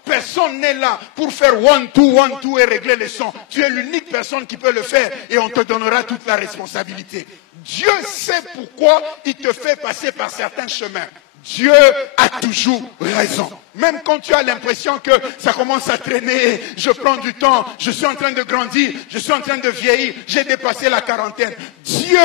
personne n'est là pour faire 1, 2 et régler les sons. Tu es l'unique personne qui peut le faire et on te donnera toute la responsabilité. Dieu sait pourquoi il te fait passer par certains chemins. Dieu a toujours raison. Même quand tu as l'impression que ça commence à traîner, je prends du temps, je suis en train de grandir, je suis en train de vieillir, j'ai dépassé la quarantaine. Dieu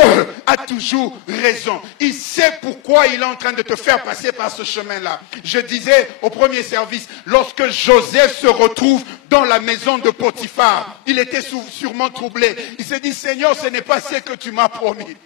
a toujours raison. Il sait pourquoi il est en train de te faire passer par ce chemin-là. Je disais au premier service, lorsque Joseph se retrouve dans la maison de Potiphar, il était sûrement troublé. Il s'est dit, Seigneur, ce n'est pas ce que tu m'as promis.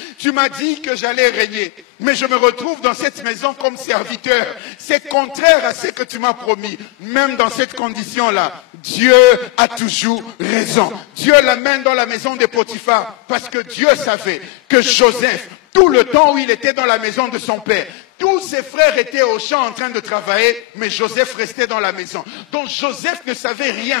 Tu m'as dit que j'allais régner, mais je me retrouve dans cette maison comme serviteur. C'est contraire à ce que tu m'as promis. Même dans cette condition-là, Dieu a toujours raison. Dieu l'amène dans la maison de Potiphar parce que Dieu savait que Joseph, tout le temps où il était dans la maison de son père, tous ses frères étaient au champ en train de travailler, mais Joseph restait dans la maison. Donc Joseph ne savait rien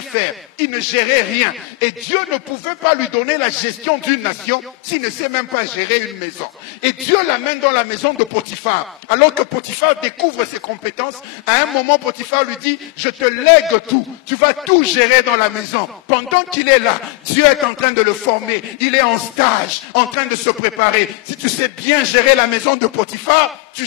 faire, il ne gérait rien. Et Dieu ne pouvait pas lui donner la gestion d'une nation s'il ne sait même pas gérer une maison. Et Dieu l'amène dans la maison de Potiphar. Alors que Potiphar découvre ses compétences, à un moment Potiphar lui dit, je te lègue tout, tu vas tout gérer dans la maison. Pendant qu'il est là, Dieu est en train de le former, il est en stage, en train de se préparer. Si tu sais bien gérer la maison de Potiphar, tu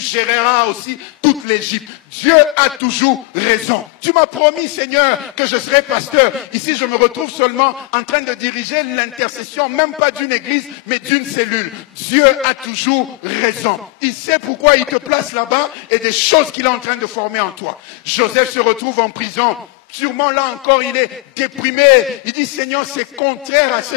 géreras aussi toute l'Égypte. Dieu a toujours raison. Tu m'as promis, Seigneur, que je serai pasteur. Ici, je me retrouve seulement en train de diriger l'intercession, même pas d'une église, mais d'une cellule. Dieu a toujours raison. Il sait pourquoi il te place là-bas et des choses qu'il est en train de former en toi. Joseph se retrouve en prison. Sûrement là encore, il est déprimé. Il dit, Seigneur, c'est contraire à ce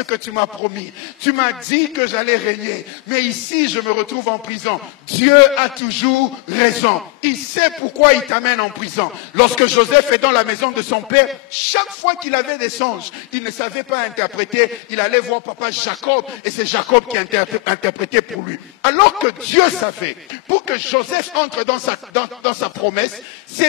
que tu m'as promis. Tu m'as dit que j'allais régner. Mais ici, je me retrouve en prison. Dieu a toujours raison. Il sait pourquoi il t'amène en prison. Lorsque Joseph est dans la maison de son père, chaque fois qu'il avait des songes, il ne savait pas interpréter. Il allait voir papa Jacob et c'est Jacob qui interprétait pour lui. Alors que Dieu savait, pour que Joseph entre dans sa promesse, c'est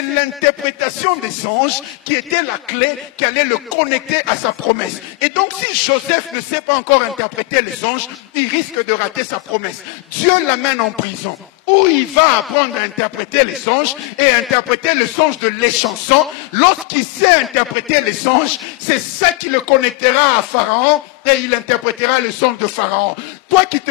l'interprétation des songes qui était la clé qui allait le connecter à sa promesse. Et donc si Joseph ne sait pas encore interpréter les songes, il risque de rater sa promesse. Dieu l'amène en prison, où il va apprendre à interpréter les songes et interpréter le songe de l'échanson. Lorsqu'il sait interpréter les songes, c'est ça qui le connectera à Pharaon et il interprétera le songe de Pharaon. Toi qui te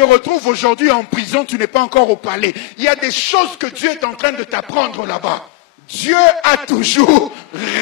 retrouves aujourd'hui en prison, tu n'es pas encore au palais. Il y a des choses que Dieu est en train de t'apprendre là-bas. Dieu a toujours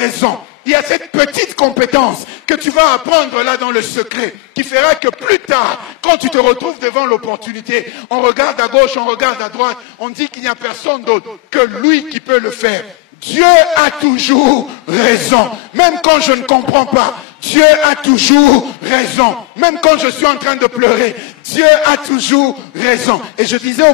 raison. Il y a cette petite compétence que tu vas apprendre là dans le secret, qui fera que plus tard, quand tu te retrouves devant l'opportunité, on regarde à gauche, on regarde à droite, on dit qu'il n'y a personne d'autre que lui qui peut le faire. Dieu a toujours raison. Même quand je ne comprends pas, Dieu a toujours raison. Même quand je suis en train de pleurer, Dieu a toujours raison. Et je disais au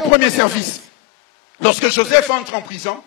premier service, lorsque Joseph entre en prison,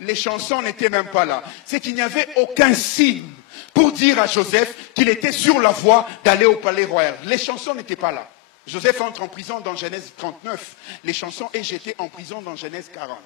les chansons n'étaient même pas là. C'est qu'il n'y avait aucun signe pour dire à Joseph qu'il était sur la voie d'aller au palais royal. Les chansons n'étaient pas là. Joseph entre en prison dans Genèse 39. Les chansons est jeté en prison dans Genèse 40.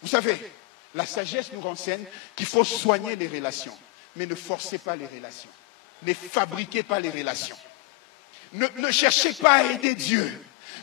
Vous savez, la sagesse nous renseigne qu'il faut soigner les relations. Mais ne forcez pas les relations. Ne fabriquez pas les relations. Ne cherchez pas à aider Dieu.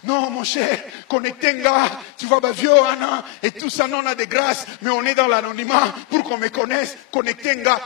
Non, mon cher, connectenga, tu vois, vieux, Anna, et tout ça, non, on a des grâces, mais on est dans l'anonymat pour qu'on me connaisse, connectenga.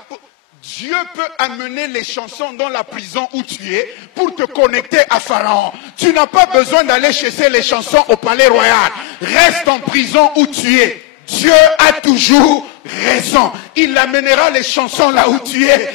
Dieu peut amener les chansons dans la prison où tu es pour te connecter à Pharaon. Tu n'as pas besoin d'aller chercher les chansons au palais royal. Reste en prison où tu es. Dieu a toujours raison. Il amènera les chansons là où tu es.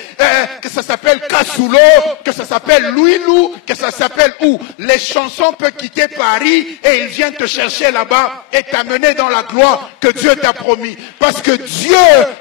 Que ça s'appelle Kasulo, que ça s'appelle Louilou, que ça s'appelle où. Les chansons peuvent quitter Paris et ils viennent te chercher là-bas et t'amener dans la gloire que Dieu t'a promis. Parce que Dieu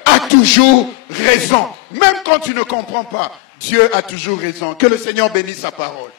a toujours raison. Même quand tu ne comprends pas, Dieu a toujours raison. Que le Seigneur bénisse sa parole.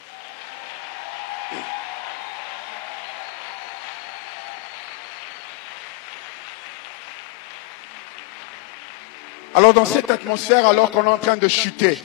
Alors dans cette atmosphère, alors qu'on est en train de chuter,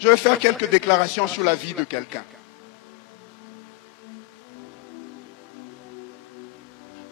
je vais faire quelques déclarations sur la vie de quelqu'un.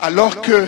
Alors que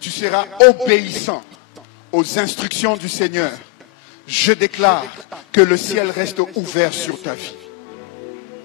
tu seras obéissant aux instructions du Seigneur, je déclare que le ciel reste ouvert sur ta vie.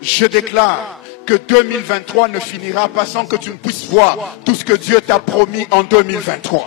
Je déclare que 2023 ne finira pas sans que tu ne puisses voir tout ce que Dieu t'a promis en 2023.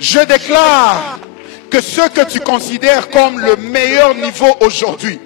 Je déclare que ce que tu considères comme le meilleur niveau aujourd'hui,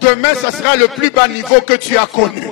demain, ça sera le plus bas niveau que tu as connu.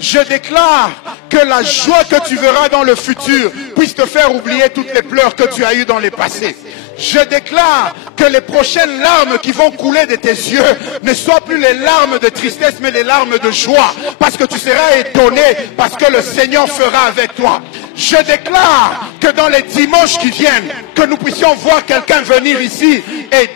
Je déclare que la joie que tu verras dans le futur puisse te faire oublier toutes les pleurs que tu as eues dans les passés. Je déclare que les prochaines larmes qui vont couler de tes yeux ne soient plus les larmes de tristesse, mais les larmes de joie. Parce que tu seras étonné, parce que le Seigneur fera avec toi. Je déclare que dans les dimanches qui viennent, que nous puissions voir quelqu'un venir ici et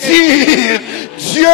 dire: Dieu,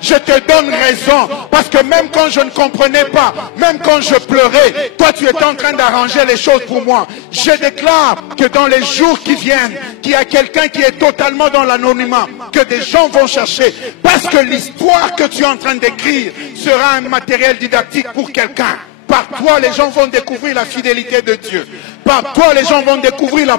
je te donne raison. Parce que même quand je ne comprenais pas, même quand je pleurais, toi tu étais en train d'arranger les choses pour moi. Je déclare que dans les jours qui viennent, qu'il y a quelqu'un qui est totalement dans l'anonymat, que des gens vont chercher. Parce que l'histoire que tu es en train d'écrire sera un matériel didactique pour quelqu'un. Par toi, les gens vont découvrir la fidélité de Dieu. Par toi, les gens vont découvrir la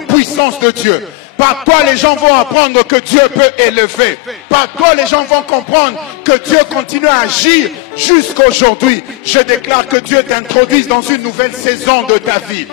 puissance de Dieu. Par toi, les gens vont apprendre que Dieu peut élever. Par toi, les gens vont comprendre que Dieu continue à agir jusqu'aujourd'hui. Je déclare que Dieu t'introduise dans une nouvelle saison de ta vie.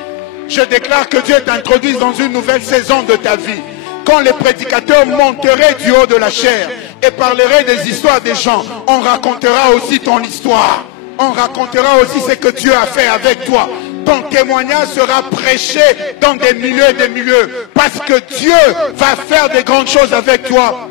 Je déclare que Dieu t'introduise dans une nouvelle saison de ta vie. Quand les prédicateurs monteraient du haut de la chair et parleraient des histoires des gens, on racontera aussi ton histoire. On racontera aussi ce que Dieu a fait avec toi. Ton témoignage sera prêché dans des milieux et des milieux. Parce que Dieu va faire des grandes choses avec toi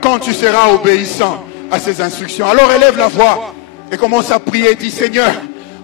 quand tu seras obéissant à ses instructions. Alors élève la voix et commence à prier. Dis: Seigneur,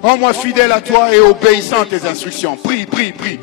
rends-moi fidèle à toi et obéissant à tes instructions. Prie, prie, prie.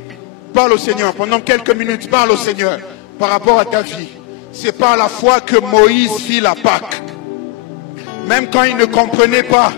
Parle au Seigneur. Pendant quelques minutes, parle au Seigneur par rapport à ta vie. C'est par la foi que Moïse fit la Pâque. Même quand il ne comprenait pas,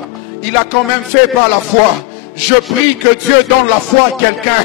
il a quand même fait par la foi. Je prie que Dieu donne la foi à quelqu'un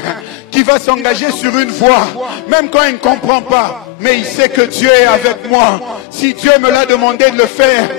qui va s'engager sur une voie, même quand il ne comprend pas, mais il sait que Dieu est avec moi. Si Dieu me l'a demandé de le faire,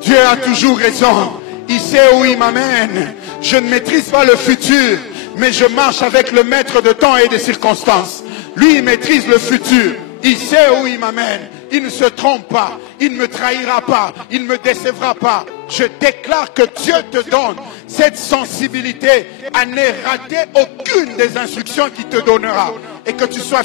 Dieu a toujours raison. Il sait où il m'amène. Je ne maîtrise pas le futur, mais je marche avec le maître de temps et des circonstances. Lui, il maîtrise le futur. Il sait où il m'amène. Il ne se trompe pas. Il ne me trahira pas. Il ne me décevra pas. Je déclare que Dieu te donne cette sensibilité à ne rater aucune des instructions qu'il te donnera. Et que tu sois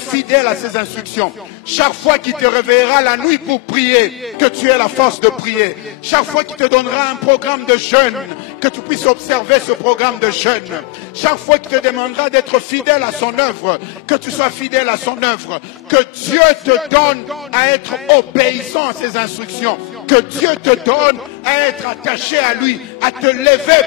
fidèle à ces instructions. Chaque fois qu'il te réveillera la nuit pour prier, que tu aies la force de prier. Chaque fois qu'il te donnera un programme de jeûne, que tu puisses observer ce programme de jeûne. Chaque fois qu'il te demandera d'être fidèle à son œuvre, que tu sois fidèle à son œuvre. Que Dieu te donne à être obéissant à ses instructions. Que Dieu te donne à être attaché à lui, à te lever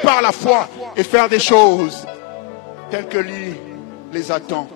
par la foi et faire des choses telles que lui les attend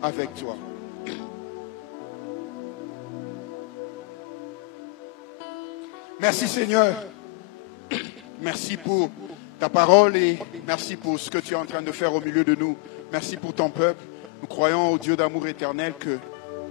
avec toi. Merci Seigneur. Merci pour ta parole et merci pour ce que tu es en train de faire au milieu de nous. Merci pour ton peuple. Nous croyons au Dieu d'amour éternel que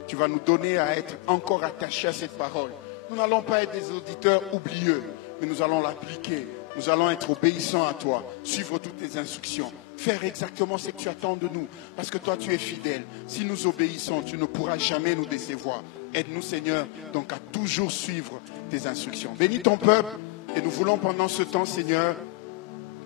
tu vas nous donner à être encore attachés à cette parole. Nous n'allons pas être des auditeurs oublieux, mais nous allons l'appliquer. Nous allons être obéissants à toi, suivre toutes tes instructions, faire exactement ce que tu attends de nous, parce que toi tu es fidèle. Si nous obéissons, tu ne pourras jamais nous décevoir. Aide-nous Seigneur, donc à toujours suivre tes instructions. Bénis ton peuple et nous voulons pendant ce temps Seigneur,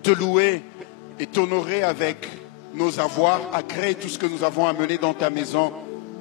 te louer et t'honorer avec nos avoirs, à créer tout ce que nous avons amené dans ta maison,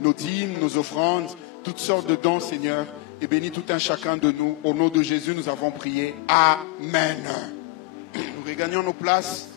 nos dîmes, nos offrandes, toutes sortes de dons Seigneur. Et bénis tout un chacun de nous. Au nom de Jésus, nous avons prié. Amen. Nous regagnons nos places.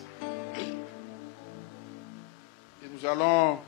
Et nous allons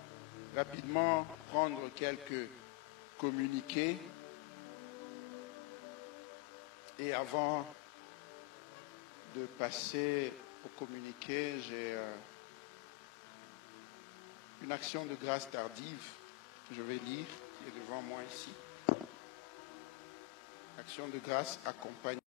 rapidement prendre quelques communiqués. Et avant de passer au communiqué, j'ai une action de grâce tardive que je vais lire, qui est devant moi ici. Action de grâce accompagnée.